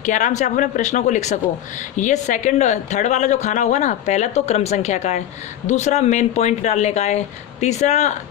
कि आराम से आप अपने प्रश्नों को लिख सको। ये सेकंड थर्ड वाला जो खाना होगा ना, पहला तो क्रम संख्या का है, दूसरा मेन पॉइंट डालने का है, तीसरा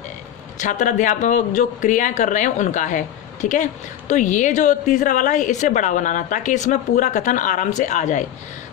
छात्राध्यापक जो क्रियाएं कर रहे हैं उनका है, ठीक है। तो ये जो तीसरा वाला है इससे बड़ा बनाना, ताकि इसमें पूरा कथन आराम से आ जाए।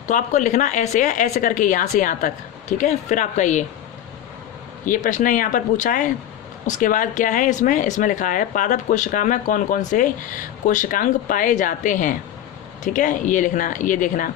तो आपको लिखना ऐसे है, ऐसे करके यहाँ से यहाँ तक, ठीक है। फिर आपका ये प्रश्न यहाँ पर पूछा है। उसके बाद क्या है इसमें लिखा है पादप कोशिका में कौन कौन से कोशिकांग पाए जाते हैं, ठीक है, ये लिखना, ये देखना।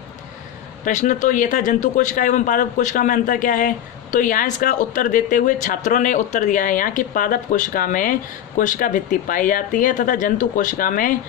प्रश्न तो ये था जंतु कोशिका एवं पादप कोशिका में अंतर क्या है, तो यहाँ इसका उत्तर देते हुए छात्रों ने उत्तर दिया है यहाँ कि पादप कोशिका में कोशिका भित्ति पाई जाती है तथा जंतु कोशिका में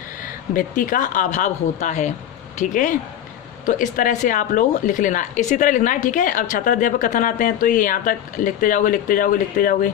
भित्ति का अभाव होता है, ठीक है। तो इस तरह से आप लोग लिख लेना, इसी तरह लिखना है, ठीक है। अब छात्राध्यापक कथन आते हैं तो ये यहाँ तक लिखते जाओगे।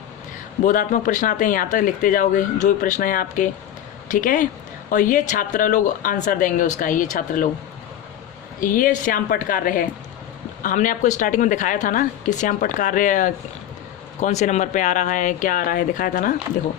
बोधात्मक प्रश्न आते हैं, यहाँ तक लिखते जाओगे जो भी प्रश्न है आपके, ठीक है। और ये छात्र लोग आंसर देंगे उसका, ये छात्र लोग, ये श्यामपट्ट कार्य है। हमने आपको स्टार्टिंग में दिखाया था ना कि श्यामपट्ट कार्य कौन से नंबर पे आ रहा है, क्या आ रहा है, दिखाया था ना। देखो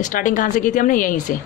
स्टार्टिंग कहाँ से की थी हमने, यहीं से।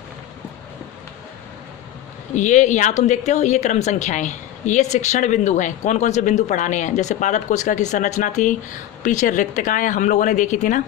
ये यहाँ तुम देखते हो ये क्रम संख्याएं, ये शिक्षण बिंदु हैं, कौन कौन से बिंदु पढ़ाने हैं। जैसे पादप कोशिका की संरचना थी, पीछे रिक्तकाएं हम लोगों ने देखी थी ना,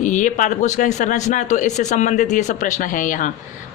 ये पादप कोशिका की संरचना है, तो इससे संबंधित ये सब प्रश्न हैं। यहाँ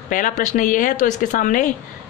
पहला प्रश्न ये है, तो इसके सामने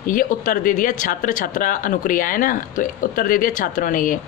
ये उत्तर दे दिया छात्र छात्रा अनुक्रिया है ना, तो उत्तर दे दिया छात्रों ने। ये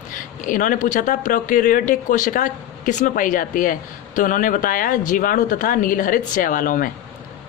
इन्होंने पूछा था प्रोकैरियोटिक कोशिका किस में पाई जाती है, तो उन्होंने बताया जीवाणु तथा नीलहरित शैवालों में,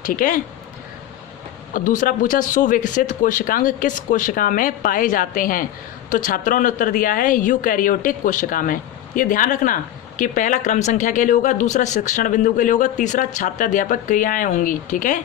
ठीक है। और दूसरा पूछा सुविकसित कोशिकांग किस कोशिका में पाए जाते हैं, तो छात्रों ने उत्तर दिया है यूकैरियोटिक कोशिका में। ये ध्यान रखना कि पहला क्रम संख्या के लिए होगा, दूसरा शिक्षण बिंदु के लिए होगा, तीसरा छात्राध्यापक क्रियाएं होंगी, ठीक है।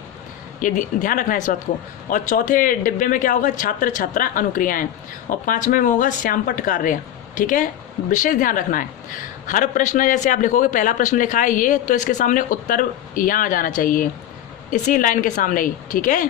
ये ध्यान रखना है इस बात को। और चौथे डिब्बे में क्या होगा, छात्र छात्रा अनुक्रियाएं, और 5वें में होगा श्यामपट्ट कार्य। ठीक है, विशेष ध्यान रखना है। हर प्रश्न जैसे आप लिखोगे, पहला प्रश्न लिखा है ये, तो इसके सामने उत्तर यहाँ आ जाना चाहिए, इसी लाइन के सामने ही। ठीक है,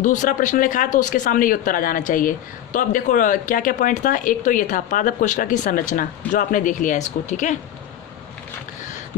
दूसरा प्रश्न लिखा है तो उसके सामने ये उत्तर आ जाना चाहिए। तो अब देखो क्या क्या पॉइंट था। एक तो ये था पादप कोशिका की संरचना, जो आपने देख लिया इसको। ठीक है,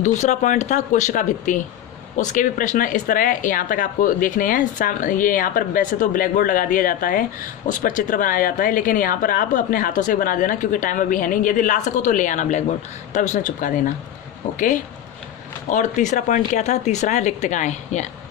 दूसरा पॉइंट था कोशिका भित्ति, उसके भी प्रश्न इस तरह यहाँ तक आपको देखने हैं। ये यहाँ पर वैसे तो ब्लैक बोर्ड लगा दिया जाता है, उस पर चित्र बनाया जाता है, लेकिन यहाँ पर आप अपने हाथों से बना देना, क्योंकि टाइम अभी है नहीं। यदि ला सको तो ले आना ब्लैक बोर्ड, तब इसमें चिपका देना। ओके, और तीसरा पॉइंट क्या था, तीसरा है रिक्तकाएँ।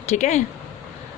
ठीक है,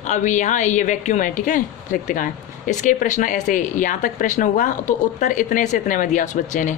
अब यहाँ ये वैक्यूम है। ठीक है, रिक्तकाएँ, इसके प्रश्न ऐसे, यहाँ तक प्रश्न हुआ तो उत्तर इतने से इतने में दिया उस बच्चे ने।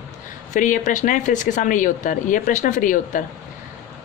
फिर ये प्रश्न है, फिर इसके सामने ये उत्तर, ये प्रश्न, फिर ये उत्तर,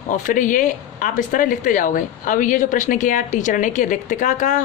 और फिर ये आप इस तरह लिखते जाओगे। अब ये जो प्रश्न किया टीचर ने कि रिक्तिका का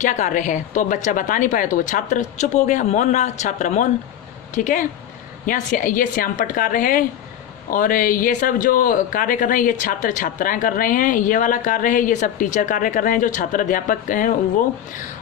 क्या कार्य है, तो अब बच्चा बता नहीं पाया तो वो छात्र चुप हो गया, मौन रहा, छात्र मौन। ठीक है, यहाँ ये श्यामपट्ट कार्य है, और ये सब जो कार्य कर रहे हैं ये छात्र छात्राएं कर रहे हैं। ये वाला कार्य है, ये सब टीचर कार्य कर रहे हैं, जो छात्र अध्यापक हैं वो।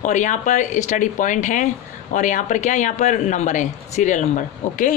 और यहाँ पर स्टडी पॉइंट हैं, और यहाँ पर क्या, यहाँ पर नंबर हैं, सीरियल नंबर। ओके,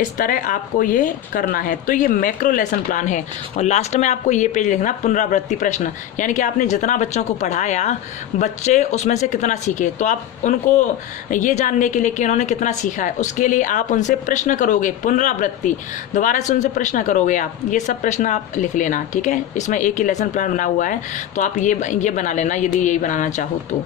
इस तरह आपको ये करना है। तो ये मैक्रो लेसन प्लान है। और लास्ट में आपको ये पेज लिखना, पुनरावृत्ति प्रश्न, यानी कि आपने जितना बच्चों को पढ़ाया, बच्चे उसमें से कितना सीखे, तो आप उनको ये जानने के लिए कि उन्होंने कितना सीखा है, उसके लिए आप उनसे प्रश्न करोगे, पुनरावृत्ति, दोबारा से उनसे प्रश्न करोगे आप। ये सब प्रश्न आप लिख लेना। ठीक है, इसमें एक ही लेसन प्लान बना हुआ है, तो आप ये बना लेना यदि यही बनाना चाहो तो।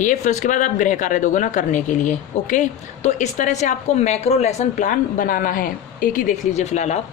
ये फिर उसके बाद आप गृह कार्य दोगे ना करने के लिए। ओके, तो इस तरह से आपको मैक्रो लेसन प्लान बनाना है। एक ही देख लीजिए फिलहाल आप।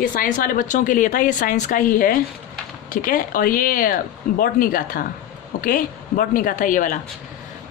ये साइंस वाले बच्चों के लिए था, ये साइंस का ही है। ठीक है, और ये बॉटनी का था। ओके, बॉटनी का था ये वाला।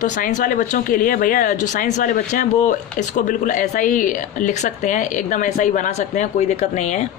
तो साइंस वाले बच्चों के लिए भैया, जो साइंस वाले बच्चे हैं वो इसको बिल्कुल ऐसा ही लिख सकते हैं, एकदम ऐसा ही बना सकते हैं, कोई दिक्कत नहीं है।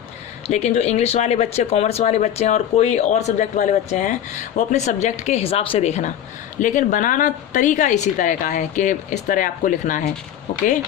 लेकिन जो इंग्लिश वाले बच्चे, कॉमर्स वाले बच्चे हैं और कोई और सब्जेक्ट वाले बच्चे हैं, वो अपने सब्जेक्ट के हिसाब से देखना, लेकिन बनाना तरीका इसी तरह का है कि इस तरह आपको लिखना है। ओके,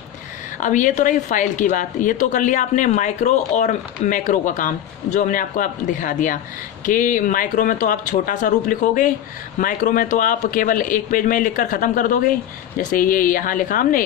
अब ये तो रही फाइल की बात। ये तो कर लिया आपने माइक्रो और मैक्रो का काम, जो हमने आपको दिखा दिया कि माइक्रो में तो आप छोटा सा रूप लिखोगे, मैक्रो में तो आप केवल एक पेज में लिखकर ख़त्म कर दोगे। जैसे ये यहाँ लिखा हमने,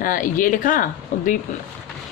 ये लिखा,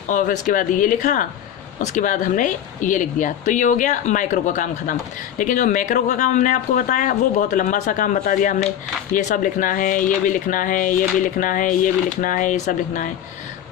और उसके बाद ये लिखा, उसके बाद हमने ये लिख दिया, तो ये हो गया माइक्रो का काम ख़त्म। लेकिन जो मैक्रो का काम हमने आपको बताया वो बहुत लंबा सा काम बता दिया हमने। ये सब लिखना है, ये भी लिखना है, ये भी लिखना है, ये भी लिखना है, ये सब लिखना है,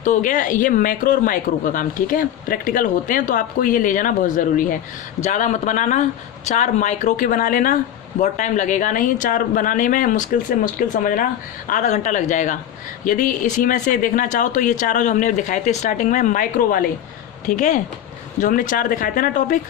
तो हो गया ये मैक्रो और माइक्रो का काम। ठीक है, प्रैक्टिकल होते हैं तो आपको ये ले जाना बहुत ज़रूरी है। ज़्यादा मत बनाना, 4 माइक्रो के बना लेना, बहुत टाइम लगेगा नहीं 4 बनाने में। मुश्किल से मुश्किल समझना आधा घंटा लग जाएगा। यदि इसी में से देखना चाहो तो ये चारों जो हमने दिखाए थे स्टार्टिंग में माइक्रो वाले, ठीक है, जो हमने 4 दिखाए थे ना टॉपिक,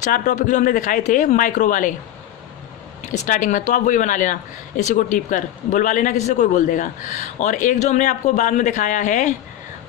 4 टॉपिक जो हमने दिखाए थे माइक्रो वाले स्टार्टिंग में, तो आप वही बना लेना, इसी को टिप कर बुलवा लेना, किसी से कोई बोल देगा। और एक जो हमने आपको बाद में दिखाया है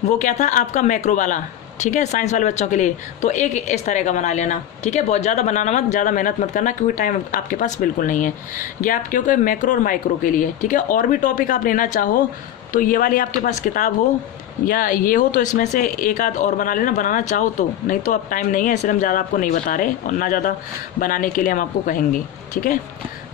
वो क्या था, आपका मैक्रो वाला। ठीक है, साइंस वाले बच्चों के लिए, तो एक इस तरह का बना लेना। ठीक है, बहुत ज़्यादा बनाना मत, ज़्यादा मेहनत मत करना, क्योंकि टाइम आपके पास बिल्कुल नहीं है। ये आप क्योंकि मैक्रो और माइक्रो के लिए। ठीक है, और भी टॉपिक आप लेना चाहो तो ये वाली आपके पास किताब हो या ये हो तो इसमें से एक आध और बना लेना, बनाना चाहो तो, नहीं तो अब टाइम नहीं है, इसलिए हम ज़्यादा आपको नहीं बता रहे और ना ज़्यादा बनाने के लिए हम आपको कहेंगे। ठीक है,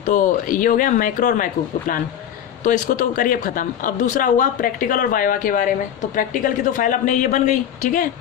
तो ये हो गया मैक्रो और माइक्रो प्लान, तो इसको तो करिए अब ख़त्म। अब दूसरा हुआ प्रैक्टिकल और वाइवा के बारे में। तो प्रैक्टिकल की तो फाइल अपने ये बन गई। ठीक है,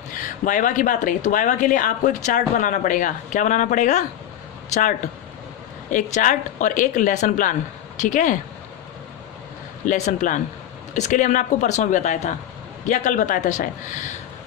वाइवा की बात रही, तो वाइवा के लिए आपको एक चार्ट बनाना पड़ेगा। क्या बनाना पड़ेगा, चार्ट, एक चार्ट और एक लेसन प्लान। ठीक है, लेसन प्लान, इसके लिए हमने आपको परसों भी बताया था या कल बताया था शायद।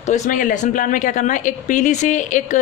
तो इसमें ये लेसन प्लान में क्या करना है, एक पीली सी एक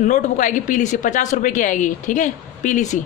नोटबुक आएगी, पीली सी 50 रुपये की आएगी। ठीक है, पीली सी,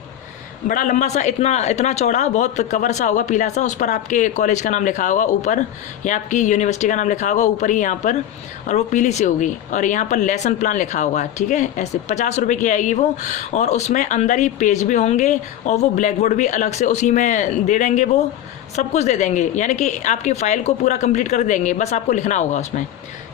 बड़ा लंबा सा, इतना चौड़ा, बहुत कवर सा होगा, पीला सा, उस पर आपके कॉलेज का नाम लिखा होगा ऊपर, या आपकी यूनिवर्सिटी का नाम लिखा होगा ऊपर ही यहाँ पर, और वो पीली सी होगी, और यहाँ पर लेसन प्लान लिखा होगा। ठीक है, ऐसे 50 रुपये की आएगी वो, और उसमें अंदर ही पेज भी होंगे, और वो ब्लैक बोर्ड भी अलग से उसी में दे देंगे, वो सब कुछ दे देंगे, यानी कि आपकी फ़ाइल को पूरा कंप्लीट कर देंगे, बस आपको लिखना होगा उसमें।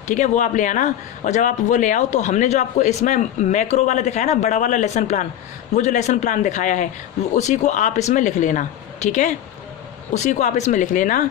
ठीक है, वो आप ले आना, और जब आप वो ले आओ तो हमने जो आपको इसमें मैक्रो वाला दिखाया ना, बड़ा वाला लेसन प्लान, वो जो लेसन प्लान दिखाया है उसी को आप इसमें लिख लेना। ठीक है, उसी को आप इसमें लिख लेना।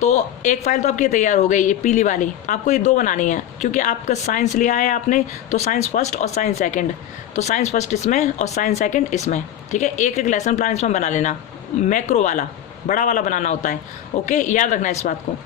तो एक फ़ाइल तो आपकी तैयार हो गई, ये पीली वाली। आपको ये 2 बनानी है, क्योंकि आपका साइंस लिया है आपने, तो साइंस फर्स्ट और साइंस सेकंड, तो साइंस फर्स्ट इसमें और साइंस सेकंड इसमें, ठीक है। एक एक लेसन प्लान इसमें बना लेना, मैक्रो वाला, बड़ा वाला बनाना होता है, ओके, याद रखना इस बात को।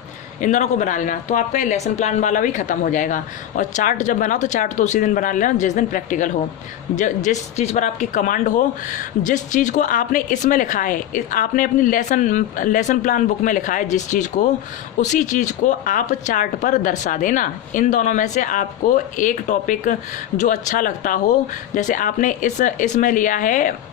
इन दोनों को बना लेना, तो आपका लेसन प्लान वाला भी ख़त्म हो जाएगा। और चार्ट जब बनाओ तो चार्ट तो उसी दिन बना लेना जिस दिन प्रैक्टिकल हो, जिस चीज़ पर आपकी कमांड हो, जिस चीज़ को आपने इसमें लिखा है, आपने अपनी लेसन प्लान बुक में लिखा है जिस चीज़ को, उसी चीज़ को आप चार्ट पर दर्शा देना। इन दोनों में से आपको एक टॉपिक जो अच्छा लगता हो, जैसे आपने इसमें लिया है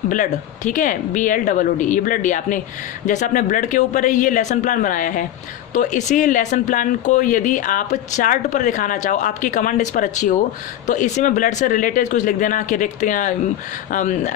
ब्लड, ठीक है, BLOOD, ये ब्लड दिया आपने, जैसे आपने ब्लड के ऊपर ये लेसन प्लान बनाया है, तो इसी लेसन प्लान को यदि आप चार्ट पर दिखाना चाहो, आपकी कमांड इस पर अच्छी हो, तो इसी में ब्लड से रिलेटेड कुछ लिख देना कि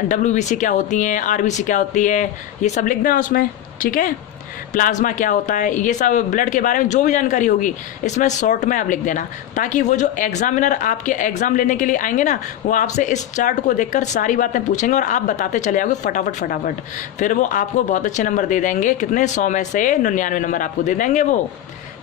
WBC क्या होती हैं, RBC क्या होती है, ये सब लिख देना उसमें, ठीक है। प्लाज्मा क्या होता है, ये सब ब्लड के बारे में जो भी जानकारी होगी इसमें शॉर्ट में आप लिख देना, ताकि वो जो एग्जामिनर आपके एग्ज़ाम लेने के लिए आएंगे ना, वो आपसे इस चार्ट को देखकर सारी बातें पूछेंगे और आप बताते चले जाओगे फटाफट। फिर वो आपको बहुत अच्छे नंबर दे देंगे, कितने 100 में से 99 नंबर आपको दे देंगे वो,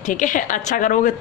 ठीक है, अच्छा करोगे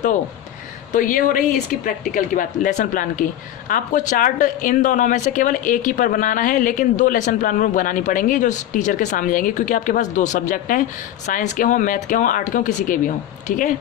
तो ये हो रही इसकी प्रैक्टिकल की बात, लेसन प्लान की। आपको चार्ट इन दोनों में से केवल एक ही पर बनाना है, लेकिन 2 लेसन प्लान बनानी पड़ेंगी जो टीचर के सामने जाएंगे, क्योंकि आपके पास 2 सब्जेक्ट हैं, साइंस के हों, मैथ के हों, आर्ट के हों, किसी के भी हों, ठीक है।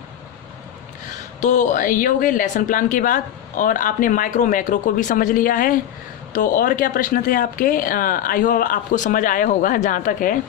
तो ये हो गई लेसन प्लान की बात, और आपने माइक्रो मैक्रो को भी समझ लिया है। तो और क्या प्रश्न थे आपके? आई होप आपको समझ आया होगा जहाँ तक है।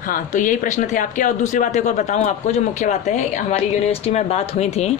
हाँ, तो यही प्रश्न थे आपके। और दूसरी बात एक और बताऊँ आपको, जो मुख्य बात है, हमारी यूनिवर्सिटी में बात हुई थी,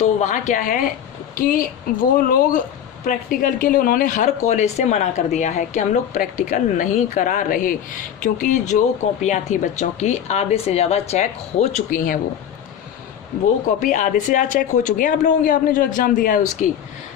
तो वहाँ क्या है कि वो लोग प्रैक्टिकल के लिए उन्होंने हर कॉलेज से मना कर दिया है कि हम लोग प्रैक्टिकल नहीं करा रहे, क्योंकि जो कॉपियाँ थी बच्चों की आधे से ज़्यादा चेक हो चुकी हैं। वो कॉपी आधे से ज़्यादा चेक हो चुकी हैं आप लोगों की, आपने जो एग्ज़ाम दिया है उसकी,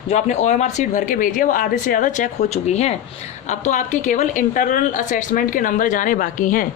जो आपने OMR सीट भर के भेजी है, वो आधे से ज़्यादा चेक हो चुकी हैं। अब तो आपके केवल इंटरनल असेसमेंट के नंबर जाने बाकी हैं।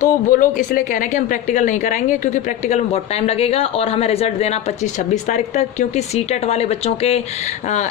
तो वो लोग इसलिए कह रहे हैं कि हम प्रैक्टिकल नहीं कराएंगे, क्योंकि प्रैक्टिकल में बहुत टाइम लगेगा और हमें रिजल्ट देना 25-26 तारीख तक, क्योंकि CTET वाले बच्चों के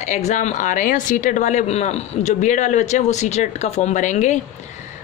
एग्ज़ाम आ रहे हैं। CTET वाले जो BEd वाले बच्चे हैं वो CTET का फॉर्म भरेंगे,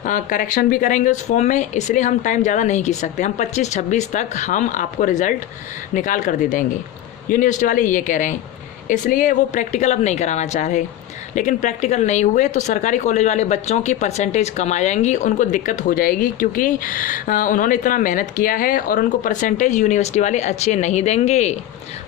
करेक्शन भी करेंगे उस फॉर्म में, इसलिए हम टाइम ज़्यादा नहीं खींच सकते। हम 25-26 तक हम आपको रिज़ल्ट निकाल कर दे देंगे, यूनिवर्सिटी वाले ये कह रहे हैं। इसलिए वो प्रैक्टिकल अब नहीं कराना चाह रहे। लेकिन प्रैक्टिकल नहीं हुए तो सरकारी कॉलेज वाले बच्चों की परसेंटेज कम आ जाएंगी, उनको दिक्कत हो जाएगी, क्योंकि उन्होंने इतना मेहनत किया है और उनको परसेंटेज यूनिवर्सिटी वाले अच्छे नहीं देंगे।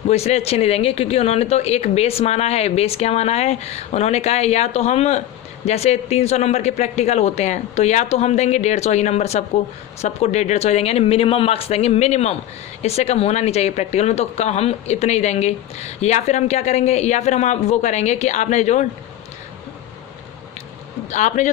वो इसलिए अच्छे नहीं देंगे क्योंकि उन्होंने तो एक बेस माना है। बेस क्या माना है? उन्होंने कहा है या तो हम, जैसे 300 नंबर के प्रैक्टिकल होते हैं, तो या तो हम देंगे 150 ही नंबर, सबको 150 ही देंगे, यानी मिनिमम मार्क्स देंगे, मिनिमम, इससे कम होना नहीं चाहिए प्रैक्टिकल में, तो हम इतने ही देंगे। या फिर हम क्या करेंगे, या फिर हम वो करेंगे कि आपने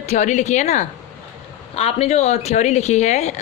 थ्योरी लिखी है ना, आपने जो थ्योरी लिखी है,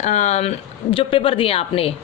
जो पेपर दिए आपने,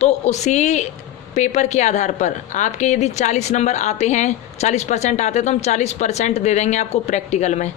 तो उसी पेपर के आधार पर आपके यदि 40 नंबर आते हैं, 40% आते हैं, तो हम 40% दे देंगे आपको प्रैक्टिकल में।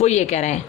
वो ये कह रहे हैं,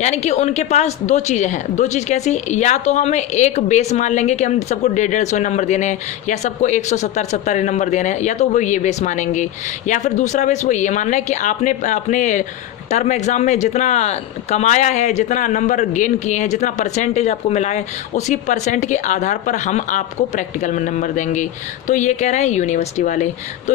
यानी कि उनके पास 2 चीज़ें हैं। 2 चीज़ कैसी? या तो हमें एक बेस मान लेंगे कि हम सबको 150 नंबर देने हैं, या सबको 170 नंबर देने हैं, या तो वो ये बेस मानेंगे। या फिर दूसरा बेस वो ये मानना है कि आपने अपने टर्म एग्ज़ाम में जितना कमाया है, जितना नंबर गेन किए हैं, जितना परसेंटेज आपको मिला है, उसी परसेंट के आधार पर हम आपको प्रैक्टिकल में नंबर देंगे। तो ये कह रहे हैं यूनिवर्सिटी वाले। तो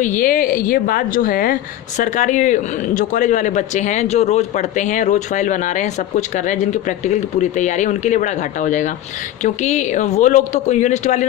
ये बात जो है, सरकारी जो कॉलेज वाले बच्चे हैं, जो रोज़ पढ़ते हैं, रोज़ फाइल बना रहे हैं, सब कुछ कर रहे हैं, जिनकी प्रैक्टिकल की पूरी तैयारी है, उनके लिए बड़ा घाटा हो जाएगा, क्योंकि वो लोग तो यूनिवर्सिटी वाले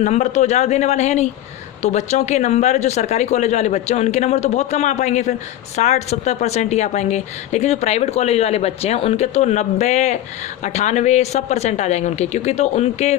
नंबर तो ज़्यादा देने वाले हैं नहीं। तो बच्चों के नंबर, जो सरकारी कॉलेज वाले बच्चे हैं, उनके नंबर तो बहुत कम आ पाएंगे, फिर 60-70% ही आ पाएंगे। लेकिन जो प्राइवेट कॉलेज वाले बच्चे हैं, उनके तो 90-98 सब % आ जाएंगे उनके, क्योंकि तो उनके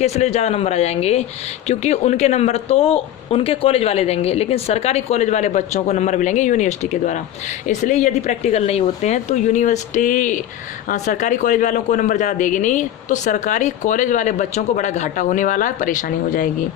इसलिए ज़्यादा नंबर आ जाएंगे क्योंकि उनके नंबर तो उनके कॉलेज वाले देंगे, लेकिन सरकारी कॉलेज वाले बच्चों को नंबर मिलेंगे यूनिवर्सिटी के द्वारा। इसलिए यदि प्रैक्टिकल नहीं होते हैं तो यूनिवर्सिटी सरकारी कॉलेज वालों को नंबर ज़्यादा देगी नहीं, तो सरकारी कॉलेज वाले बच्चों को बड़ा घाटा होने वाला है, परेशानी हो जाएगी।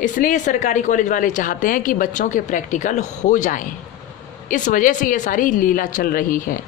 इसलिए सरकारी कॉलेज वाले चाहते हैं कि बच्चों के प्रैक्टिकल हो जाएं। इस वजह से ये सारी लीला चल रही है,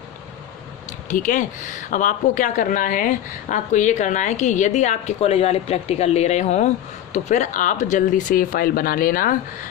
ठीक है। अब आपको क्या करना है, आपको ये करना है कि यदि आपके कॉलेज वाले प्रैक्टिकल ले रहे हों तो फिर आप जल्दी से ये फ़ाइल बना लेना।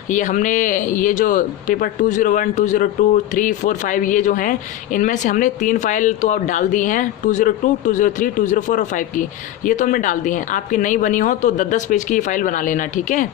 ये जो पेपर 201, 202, 3, 4, 5 ये जो हैं, इनमें से हमने 3 फाइल तो आप डाल दी हैं, 202, 203, 204 और 5 की, ये तो हमने डाल दी हैं। आपकी नई बनी हो तो 10-10 पेज की ये फ़ाइल बना लेना, ठीक है।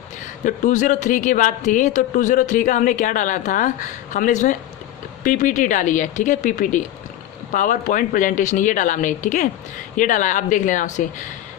जो 203 की बात थी, तो 203 का हमने क्या डाला था, हमने इसमें PPT डाली है, ठीक है। PPT पावर पॉइंट प्रेजेंटेशन ये डाला हमने, ठीक है, ये डाला है, आप देख लेना उससे।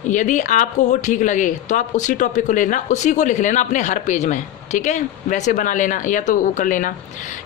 यदि आपको वो ठीक लगे तो आप उसी टॉपिक को लेना, उसी को लिख लेना अपने हर पेज में, ठीक है। वैसे बना लेना या तो वो कर लेना,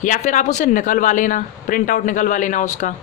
या फिर आप उसे निकलवा लेना, प्रिंट आउट निकलवा लेना उसका,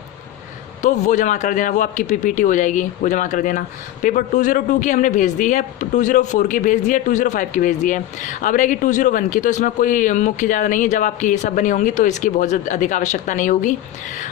तो वो जमा कर देना, वो आपकी PPT हो जाएगी, वो जमा कर देना। पेपर 202 की हमने भेज दी है, 204 की भेज दी है, 205 की भेज दी है। अब रहेगी 201 की, तो इसमें कोई मुख्य ज़्यादा नहीं है। जब आपकी ये सब बनी होंगी तो इसकी बहुत अधिक आवश्यकता नहीं होगी,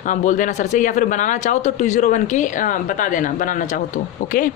बोल देना सर से, या फिर बनाना चाहो तो 201 की बता देना, बनाना चाहो तो, ओके।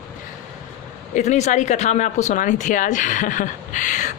इतनी सारी कथा मैं आपको सुनानी थी आज।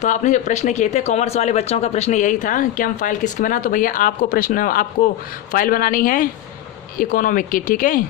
तो आपने जो प्रश्न किए थे कॉमर्स वाले बच्चों का प्रश्न यही था कि हम फाइल किसकी बना, तो भैया आपको फाइल बनानी है इकोनॉमिक की, ठीक है।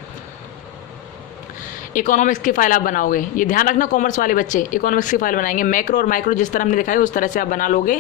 इकोनॉमिक्स की फाइल आप बनाओगे, ये ध्यान रखना कॉमर्स वाले बच्चे इकोनॉमिक्स की फाइल बनाएंगे। मैक्रो और माइक्रो जिस तरह हमने दिखाया उस तरह से आप बना लोगे,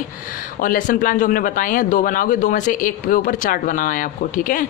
और लेसन प्लान जो हमने बताए हैं 2 बनाओगे, 2 में से एक के ऊपर चार्ट बनाना है आपको, ठीक है।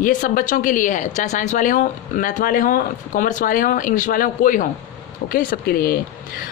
ये सब बच्चों के लिए है, चाहे साइंस वाले हों, मैथ वाले हों, कॉमर्स वाले हों, इंग्लिश वाले हों, कोई हों, ओके, सबके लिए।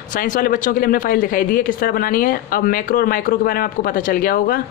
साइंस वाले बच्चों के लिए हमने फाइल दिखाई दी है किस तरह बनानी है। अब मैक्रो और माइक्रो के बारे में आपको पता चल गया होगा,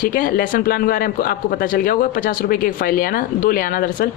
ठीक है। लेसन प्लान के बारे में आपको पता चल गया होगा। 50 रुपये की एक फ़ाइल ले आना, 2 ले आना दरअसल,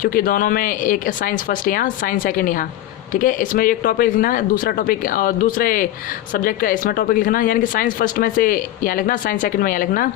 क्योंकि दोनों में एक साइंस फर्स्ट यहाँ, साइंस सेकंड यहाँ, ठीक है। इसमें एक टॉपिक लिखना, दूसरा टॉपिक और दूसरे सब्जेक्ट का इसमें टॉपिक लिखना, यानी कि साइंस फर्स्ट में से यहाँ लिखना, साइंस सेकंड में यहाँ लिखना,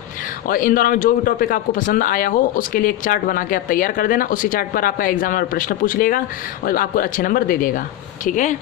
और इन दोनों में जो भी टॉपिक आपको पसंद आया हो उसके लिए एक चार्ट बना के आप तैयार कर देना। उसी चार्ट पर आपका एग्जामिनर प्रश्न पूछ लेगा और आपको अच्छे नंबर दे देगा, ठीक है।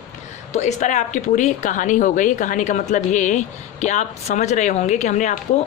तो इस तरह आपकी पूरी कहानी हो गई। कहानी का मतलब ये कि आप समझ रहे होंगे कि हमने आपको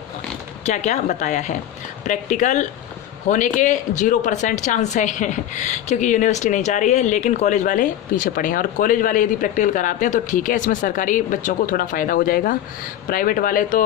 क्या क्या बताया है। प्रैक्टिकल होने के 0% चांस है क्योंकि यूनिवर्सिटी नहीं चाह रही है, लेकिन कॉलेज वाले पीछे पड़े हैं। और कॉलेज वाले यदि प्रैक्टिकल कराते हैं तो ठीक है, इसमें सरकारी बच्चों को थोड़ा फ़ायदा हो जाएगा। प्राइवेट वाले तो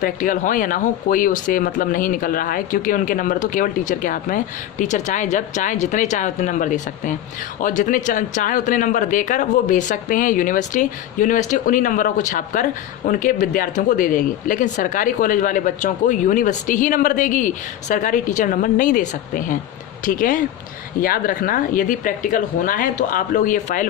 प्रैक्टिकल हों या ना हो, कोई उससे मतलब नहीं निकल रहा है, क्योंकि उनके नंबर तो केवल टीचर के हाथ में है। टीचर चाहे जब चाहे जितने चाहे उतने नंबर दे सकते हैं, और जितने चाहे उतने नंबर देकर वो भेज सकते हैं यूनिवर्सिटी उन्हीं नंबरों को छाप कर उनके विद्यार्थियों को दे देगी। लेकिन सरकारी कॉलेज वाले बच्चों को यूनिवर्सिटी ही नंबर देगी, सरकारी टीचर नंबर नहीं दे सकते हैं, ठीक है। याद रखना, यदि प्रैक्टिकल होना है तो आप लोग ये फाइल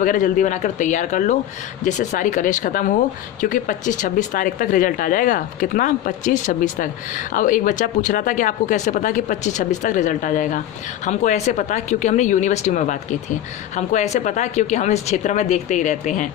वगैरह जल्दी बनाकर तैयार कर लो, जिससे सारी कलेश ख़त्म हो, क्योंकि 25-26 तारीख तक रिजल्ट आ जाएगा। कितना? 25-26 तक। अब एक बच्चा पूछ रहा था कि आपको कैसे पता कि 25-26 तक रिजल्ट आ जाएगा। हमको ऐसे पता क्योंकि हमने यूनिवर्सिटी में बात की थी, हमको ऐसे पता क्योंकि हम इस क्षेत्र में देखते ही रहते हैं।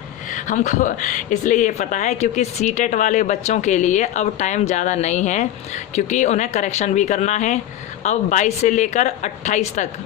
हमको इसलिए ये पता है क्योंकि सीटेट वाले बच्चों के लिए अब टाइम ज़्यादा नहीं है, क्योंकि उन्हें करेक्शन भी करना है। अब 22 से लेकर 28 तक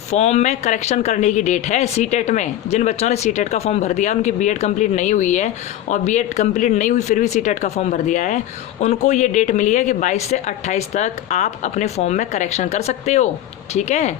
फॉर्म में करेक्शन करने की डेट है। सीटेट में जिन बच्चों ने सीटेट का फॉर्म भर दिया, उनकी बीएड कंप्लीट नहीं हुई है, और बीएड कंप्लीट नहीं हुई फिर भी सीटेट का फॉर्म भर दिया है, उनको ये डेट मिली है कि 22 से 28 तक आप अपने फॉर्म में करेक्शन कर सकते हो, ठीक है।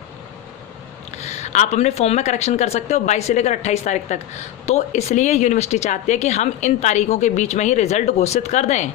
आप अपने फॉर्म में करेक्शन कर सकते हो 22 से लेकर 28 तारीख तक। तो इसलिए यूनिवर्सिटी चाहती है कि हम इन तारीखों के बीच में ही रिजल्ट घोषित कर दें।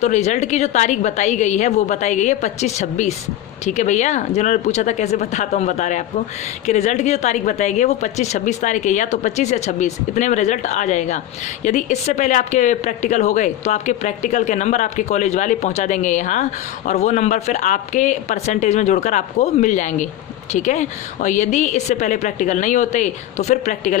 तो रिजल्ट की जो तारीख बताई गई है वो बताई गई है 25-26, ठीक है भैया। जिन्होंने पूछा था कैसे बता, तो हम बता रहे हैं आपको कि रिजल्ट की जो तारीख बताई गई है वो 25-26 तारीख है, या तो 25 या 26 इतने में रिजल्ट आ जाएगा। यदि इससे पहले आपके प्रैक्टिकल हो गए तो आपके प्रैक्टिकल के नंबर आपके कॉलेज वाले पहुंचा देंगे यहाँ, और वो नंबर फिर आपके परसेंटेज में जुड़कर आपको मिल जाएंगे, ठीक है। और यदि इससे पहले प्रैक्टिकल नहीं होते तो फिर प्रैक्टिकल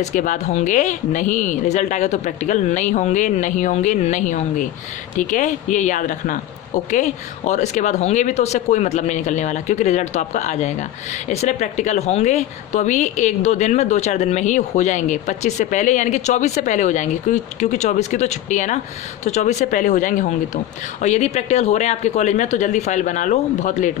इसके बाद होंगे नहीं। रिजल्ट आ गया तो प्रैक्टिकल नहीं होंगे, ठीक है, ये याद रखना, ओके। और इसके बाद होंगे भी तो उससे कोई मतलब नहीं निकलने वाला, क्योंकि रिजल्ट तो आपका आ जाएगा। इसलिए प्रैक्टिकल होंगे तो अभी 1-2 दिन में, 2-4 दिन में ही हो जाएंगे। 25 से पहले यानी कि 24 से पहले हो जाएंगे, क्योंकि 24 की तो छुट्टी है ना, तो 24 से पहले हो जाएंगे होंगे तो। और यदि प्रैक्टिकल हो रहे हैं आपके कॉलेज में तो जल्दी फाइल बना लो, बहुत लेट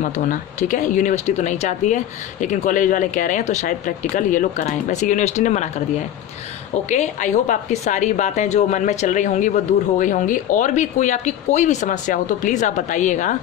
मत होना, ठीक है। यूनिवर्सिटी तो नहीं चाहती है, लेकिन कॉलेज वाले कह रहे हैं तो शायद प्रैक्टिकल ये लोग कराएं। वैसे यूनिवर्सिटी ने मना कर दिया है, ओके। आई होप आपकी सारी बातें जो मन में चल रही होंगी वो दूर हो गई होंगी। और भी कोई आपकी कोई भी समस्या हो तो प्लीज़ आप बताइएगा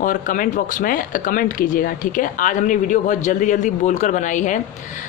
और कमेंट बॉक्स में कमेंट कीजिएगा, ठीक है। आज हमने वीडियो बहुत जल्दी बोलकर बनाई है,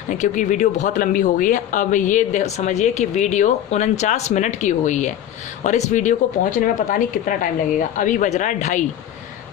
क्योंकि वीडियो बहुत लंबी हो गई है। अब ये समझिए कि वीडियो 49 मिनट की हो गई है, और इस वीडियो को पहुँचने में पता नहीं कितना टाइम लगेगा। अभी बज रहा है 2:30,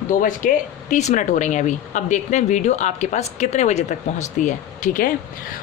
2:30 हो रही हैं अभी। अब देखते हैं वीडियो आपके पास कितने बजे तक पहुंचती है, ठीक है।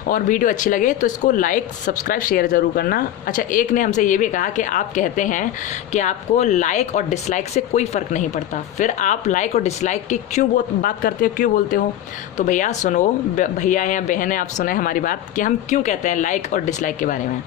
और वीडियो अच्छी लगे तो इसको लाइक सब्सक्राइब शेयर ज़रूर करना। अच्छा, एक ने हमसे ये भी कहा कि आप कहते हैं कि आपको लाइक और डिसलाइक से कोई फ़र्क नहीं पड़ता, फिर आप लाइक और डिसलाइक की क्यों बात करते हो, क्यों बोलते हो? तो भैया सुनो, भैया या बहन है, आप सुने हमारी बात कि हम क्यों कहते हैं लाइक और डिसलाइक के बारे में।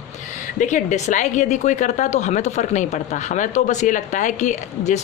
देखिए, डिसलाइक यदि कोई करता तो हमें तो फ़र्क नहीं पड़ता, हमें तो बस ये लगता है कि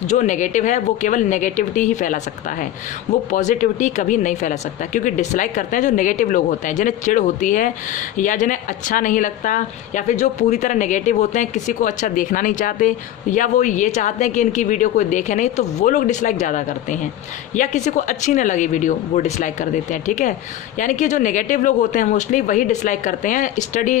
जो नेगेटिव है वो केवल नेगेटिविटी ही फैला सकता है, वो पॉजिटिविटी कभी नहीं फैला सकता। क्योंकि डिसलाइक करते हैं जो नेगेटिव लोग होते हैं, जिन्हें चिढ़ होती है या जिन्हें अच्छा नहीं लगता, या फिर जो पूरी तरह नेगेटिव होते हैं, किसी को अच्छा देखना नहीं चाहते, या वो ये चाहते हैं कि इनकी वीडियो कोई देखे नहीं, तो वो लोग डिसलाइक ज़्यादा करते हैं। या किसी को अच्छी न लगे वीडियो, वो डिसलाइक कर देते हैं, ठीक है। यानी कि जो नेगेटिव लोग होते हैं मोस्टली वही डिसलाइक करते हैं स्टडी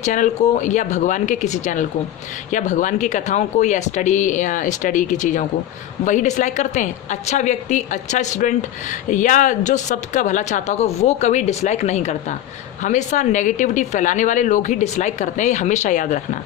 चैनल को, या भगवान के किसी चैनल को, या भगवान की कथाओं को, या स्टडी की चीज़ों को, वही डिसलाइक करते हैं। अच्छा व्यक्ति, अच्छा स्टूडेंट, या जो सबका भला चाहता हो वो कभी डिसलाइक नहीं करता। हमेशा नेगेटिविटी फैलाने वाले लोग ही डिसलाइक करते हैं, हमेशा याद रखना,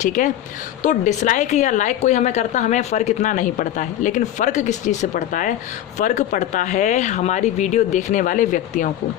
ठीक है। तो डिसलाइक या लाइक कोई हमें करता, हमें फ़र्क इतना नहीं पड़ता है। लेकिन फ़र्क किस चीज़ से पड़ता है? फ़र्क पड़ता है हमारी वीडियो देखने वाले व्यक्तियों को।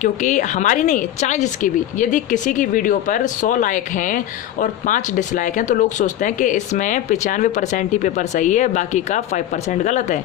क्योंकि हमारी नहीं, चाहे जिसकी भी, यदि किसी की वीडियो पर 100 लाइक हैं और 5 डिसलाइक हैं तो लोग सोचते हैं कि इसमें 95% ही पेपर सही है, बाकी का 5% गलत है।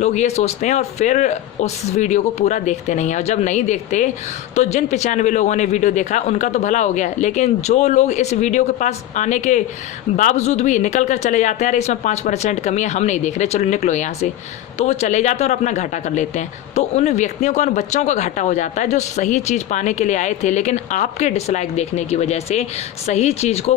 लोग ये सोचते हैं और फिर उस वीडियो को पूरा देखते नहीं हैं। और जब नहीं देखते तो जिन 95 लोगों ने वीडियो देखा उनका तो भला हो गया, लेकिन जो लोग इस वीडियो के पास आने के बावजूद भी निकल कर चले जाते हैं, अरे इसमें 5% कमी है, हम नहीं देख रहे, चलो निकलो यहाँ से, तो वो चले जाते हैं और अपना घाटा कर लेते हैं। तो उन व्यक्तियों को, उन बच्चों का घाटा हो जाता है जो सही चीज़ पाने के लिए आए थे, लेकिन आपके डिसलाइक देखने की वजह से सही चीज़ को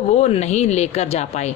वो नहीं लेकर जा पाए।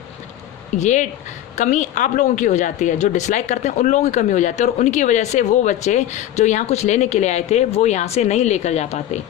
ये कमी आप लोगों की हो जाती है, जो डिसलाइक करते हैं उन लोगों की कमी हो जाती है, और उनकी वजह से वो बच्चे जो यहाँ कुछ लेने के लिए आए थे वो यहाँ से नहीं लेकर जा पाते,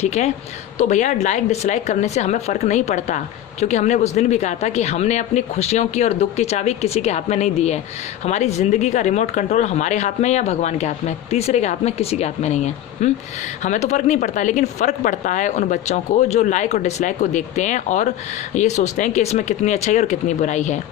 ठीक है। तो भैया, लाइक डिसलाइक करने से हमें फ़र्क नहीं पड़ता, क्योंकि हमने उस दिन भी कहा था कि हमने अपनी खुशियों की और दुख की चाबी किसी के हाथ में नहीं दी है। हमारी ज़िंदगी का रिमोट कंट्रोल हमारे हाथ में या भगवान के हाथ में, तीसरे के हाथ में, किसी के हाथ में नहीं है। हमें तो फ़र्क नहीं पड़ता, लेकिन फ़र्क पड़ता है उन बच्चों को जो लाइक और डिसलाइक को देखते हैं और ये सोचते हैं कि इसमें कितनी अच्छाई और कितनी बुराई है।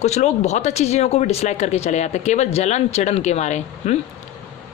कुछ लोग बहुत अच्छी चीज़ों को भी डिसलाइक करके चले जाते हैं, केवल जलन चिड़न के मारे।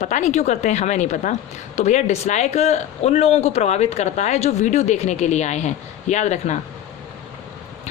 पता नहीं क्यों करते हैं, हमें नहीं पता। तो भैया, डिसलाइक उन लोगों को प्रभावित करता है जो वीडियो देखने के लिए आए हैं, याद रखना।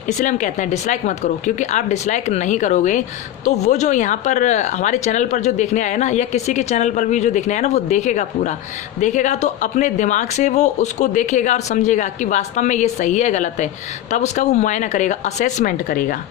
इसलिए हम कहते हैं डिसलाइक मत करो, क्योंकि आप डिसलाइक नहीं करोगे तो वो जो यहाँ पर हमारे चैनल पर जो देखने आए ना, या किसी के चैनल पर भी जो देखने आए ना, वो देखेगा, पूरा देखेगा, तो अपने दिमाग से वो उसको देखेगा और समझेगा कि वास्तव में ये सही है गलत है, तब उसका वो मुआयना करेगा, असेसमेंट करेगा।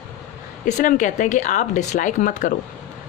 इसलिए हम कहते हैं कि आप डिसलाइक मत करो,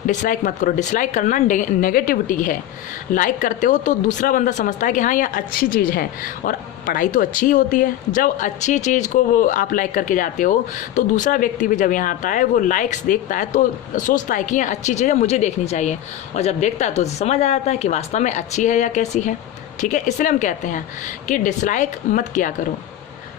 डिसलाइक मत करो। डिसलाइक करना नेगेटिविटी है। लाइक करते हो तो दूसरा बंदा समझता है कि हाँ, यह अच्छी चीज़ है, और पढ़ाई तो अच्छी ही होती है। जब अच्छी चीज़ को वो आप लाइक करके जाते हो तो दूसरा व्यक्ति भी जब यहाँ आता है, वो लाइक्स देखता है तो सोचता है कि यह अच्छी चीज़ है, मुझे देखनी चाहिए, और जब देखता है तो समझ आ जाता है कि वास्तव में अच्छी है या कैसी है, ठीक है। इसलिए हम कहते हैं कि डिसलाइक मत किया करो।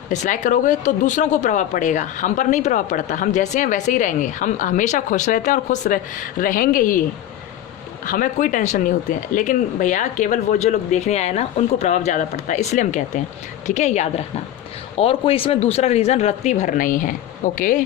डिसलाइक करोगे तो दूसरों को प्रभाव पड़ेगा, हम पर नहीं प्रभाव पड़ता। हम जैसे हैं वैसे ही रहेंगे, हम हमेशा खुश रहते हैं और खुश रहेंगे ही, हमें कोई टेंशन नहीं होती है। लेकिन भैया, केवल वो जो लोग देखने आए ना, उनको प्रभाव ज़्यादा पड़ता है, इसलिए हम कहते हैं, ठीक है, याद रखना। और कोई इसमें दूसरा रीज़न रत्ती भर नहीं है, ओके।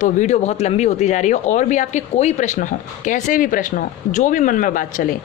तो वीडियो बहुत लंबी होती जा रही है, और भी आपके कोई प्रश्न हो, कैसे भी प्रश्न हो, जो भी मन में बात चले,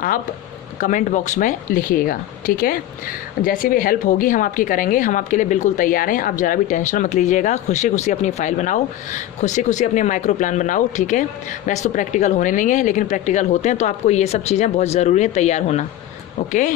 आप कमेंट बॉक्स में लिखिएगा, ठीक है। जैसी भी हेल्प होगी हम आपकी करेंगे, हम आपके लिए बिल्कुल तैयार हैं। आप ज़रा भी टेंशन मत लीजिएगा, खुशी खुशी अपनी फ़ाइल बनाओ, खुशी खुशी अपने माइक्रो प्लान बनाओ, ठीक है। वैसे तो प्रैक्टिकल होने नहीं है, लेकिन प्रैक्टिकल होते हैं तो आपको ये सब चीज़ें बहुत ज़रूरी है, तैयार होना, ओके।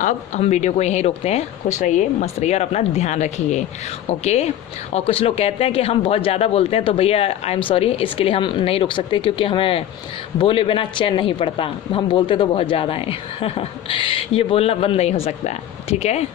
अब हम वीडियो को यहीं रोकते हैं। खुश रहिए, मस्त रहिए और अपना ध्यान रखिए, ओके। और कुछ लोग कहते हैं कि हम बहुत ज़्यादा बोलते हैं, तो भैया आई एम सॉरी, इसके लिए हम नहीं रुक सकते, क्योंकि हमें बोले बिना चैन नहीं पड़ता। हम बोलते तो बहुत ज़्यादा हैं ये बोलना बंद नहीं हो सकता, ठीक है।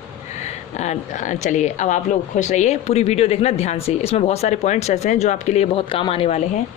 चलिए, अब आप लोग खुश रहिए, पूरी वीडियो देखना ध्यान से, इसमें बहुत सारे पॉइंट्स ऐसे हैं जो आपके लिए बहुत काम आने वाले हैं,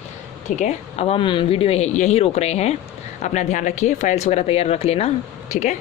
ठीक है। अब हम वीडियो यहीं रोक रहे हैं, अपना ध्यान रखिए, फाइल्स वगैरह तैयार रख लेना, ठीक है।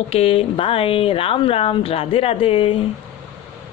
Okay, bye, Ram Ram, Radhe Radhe.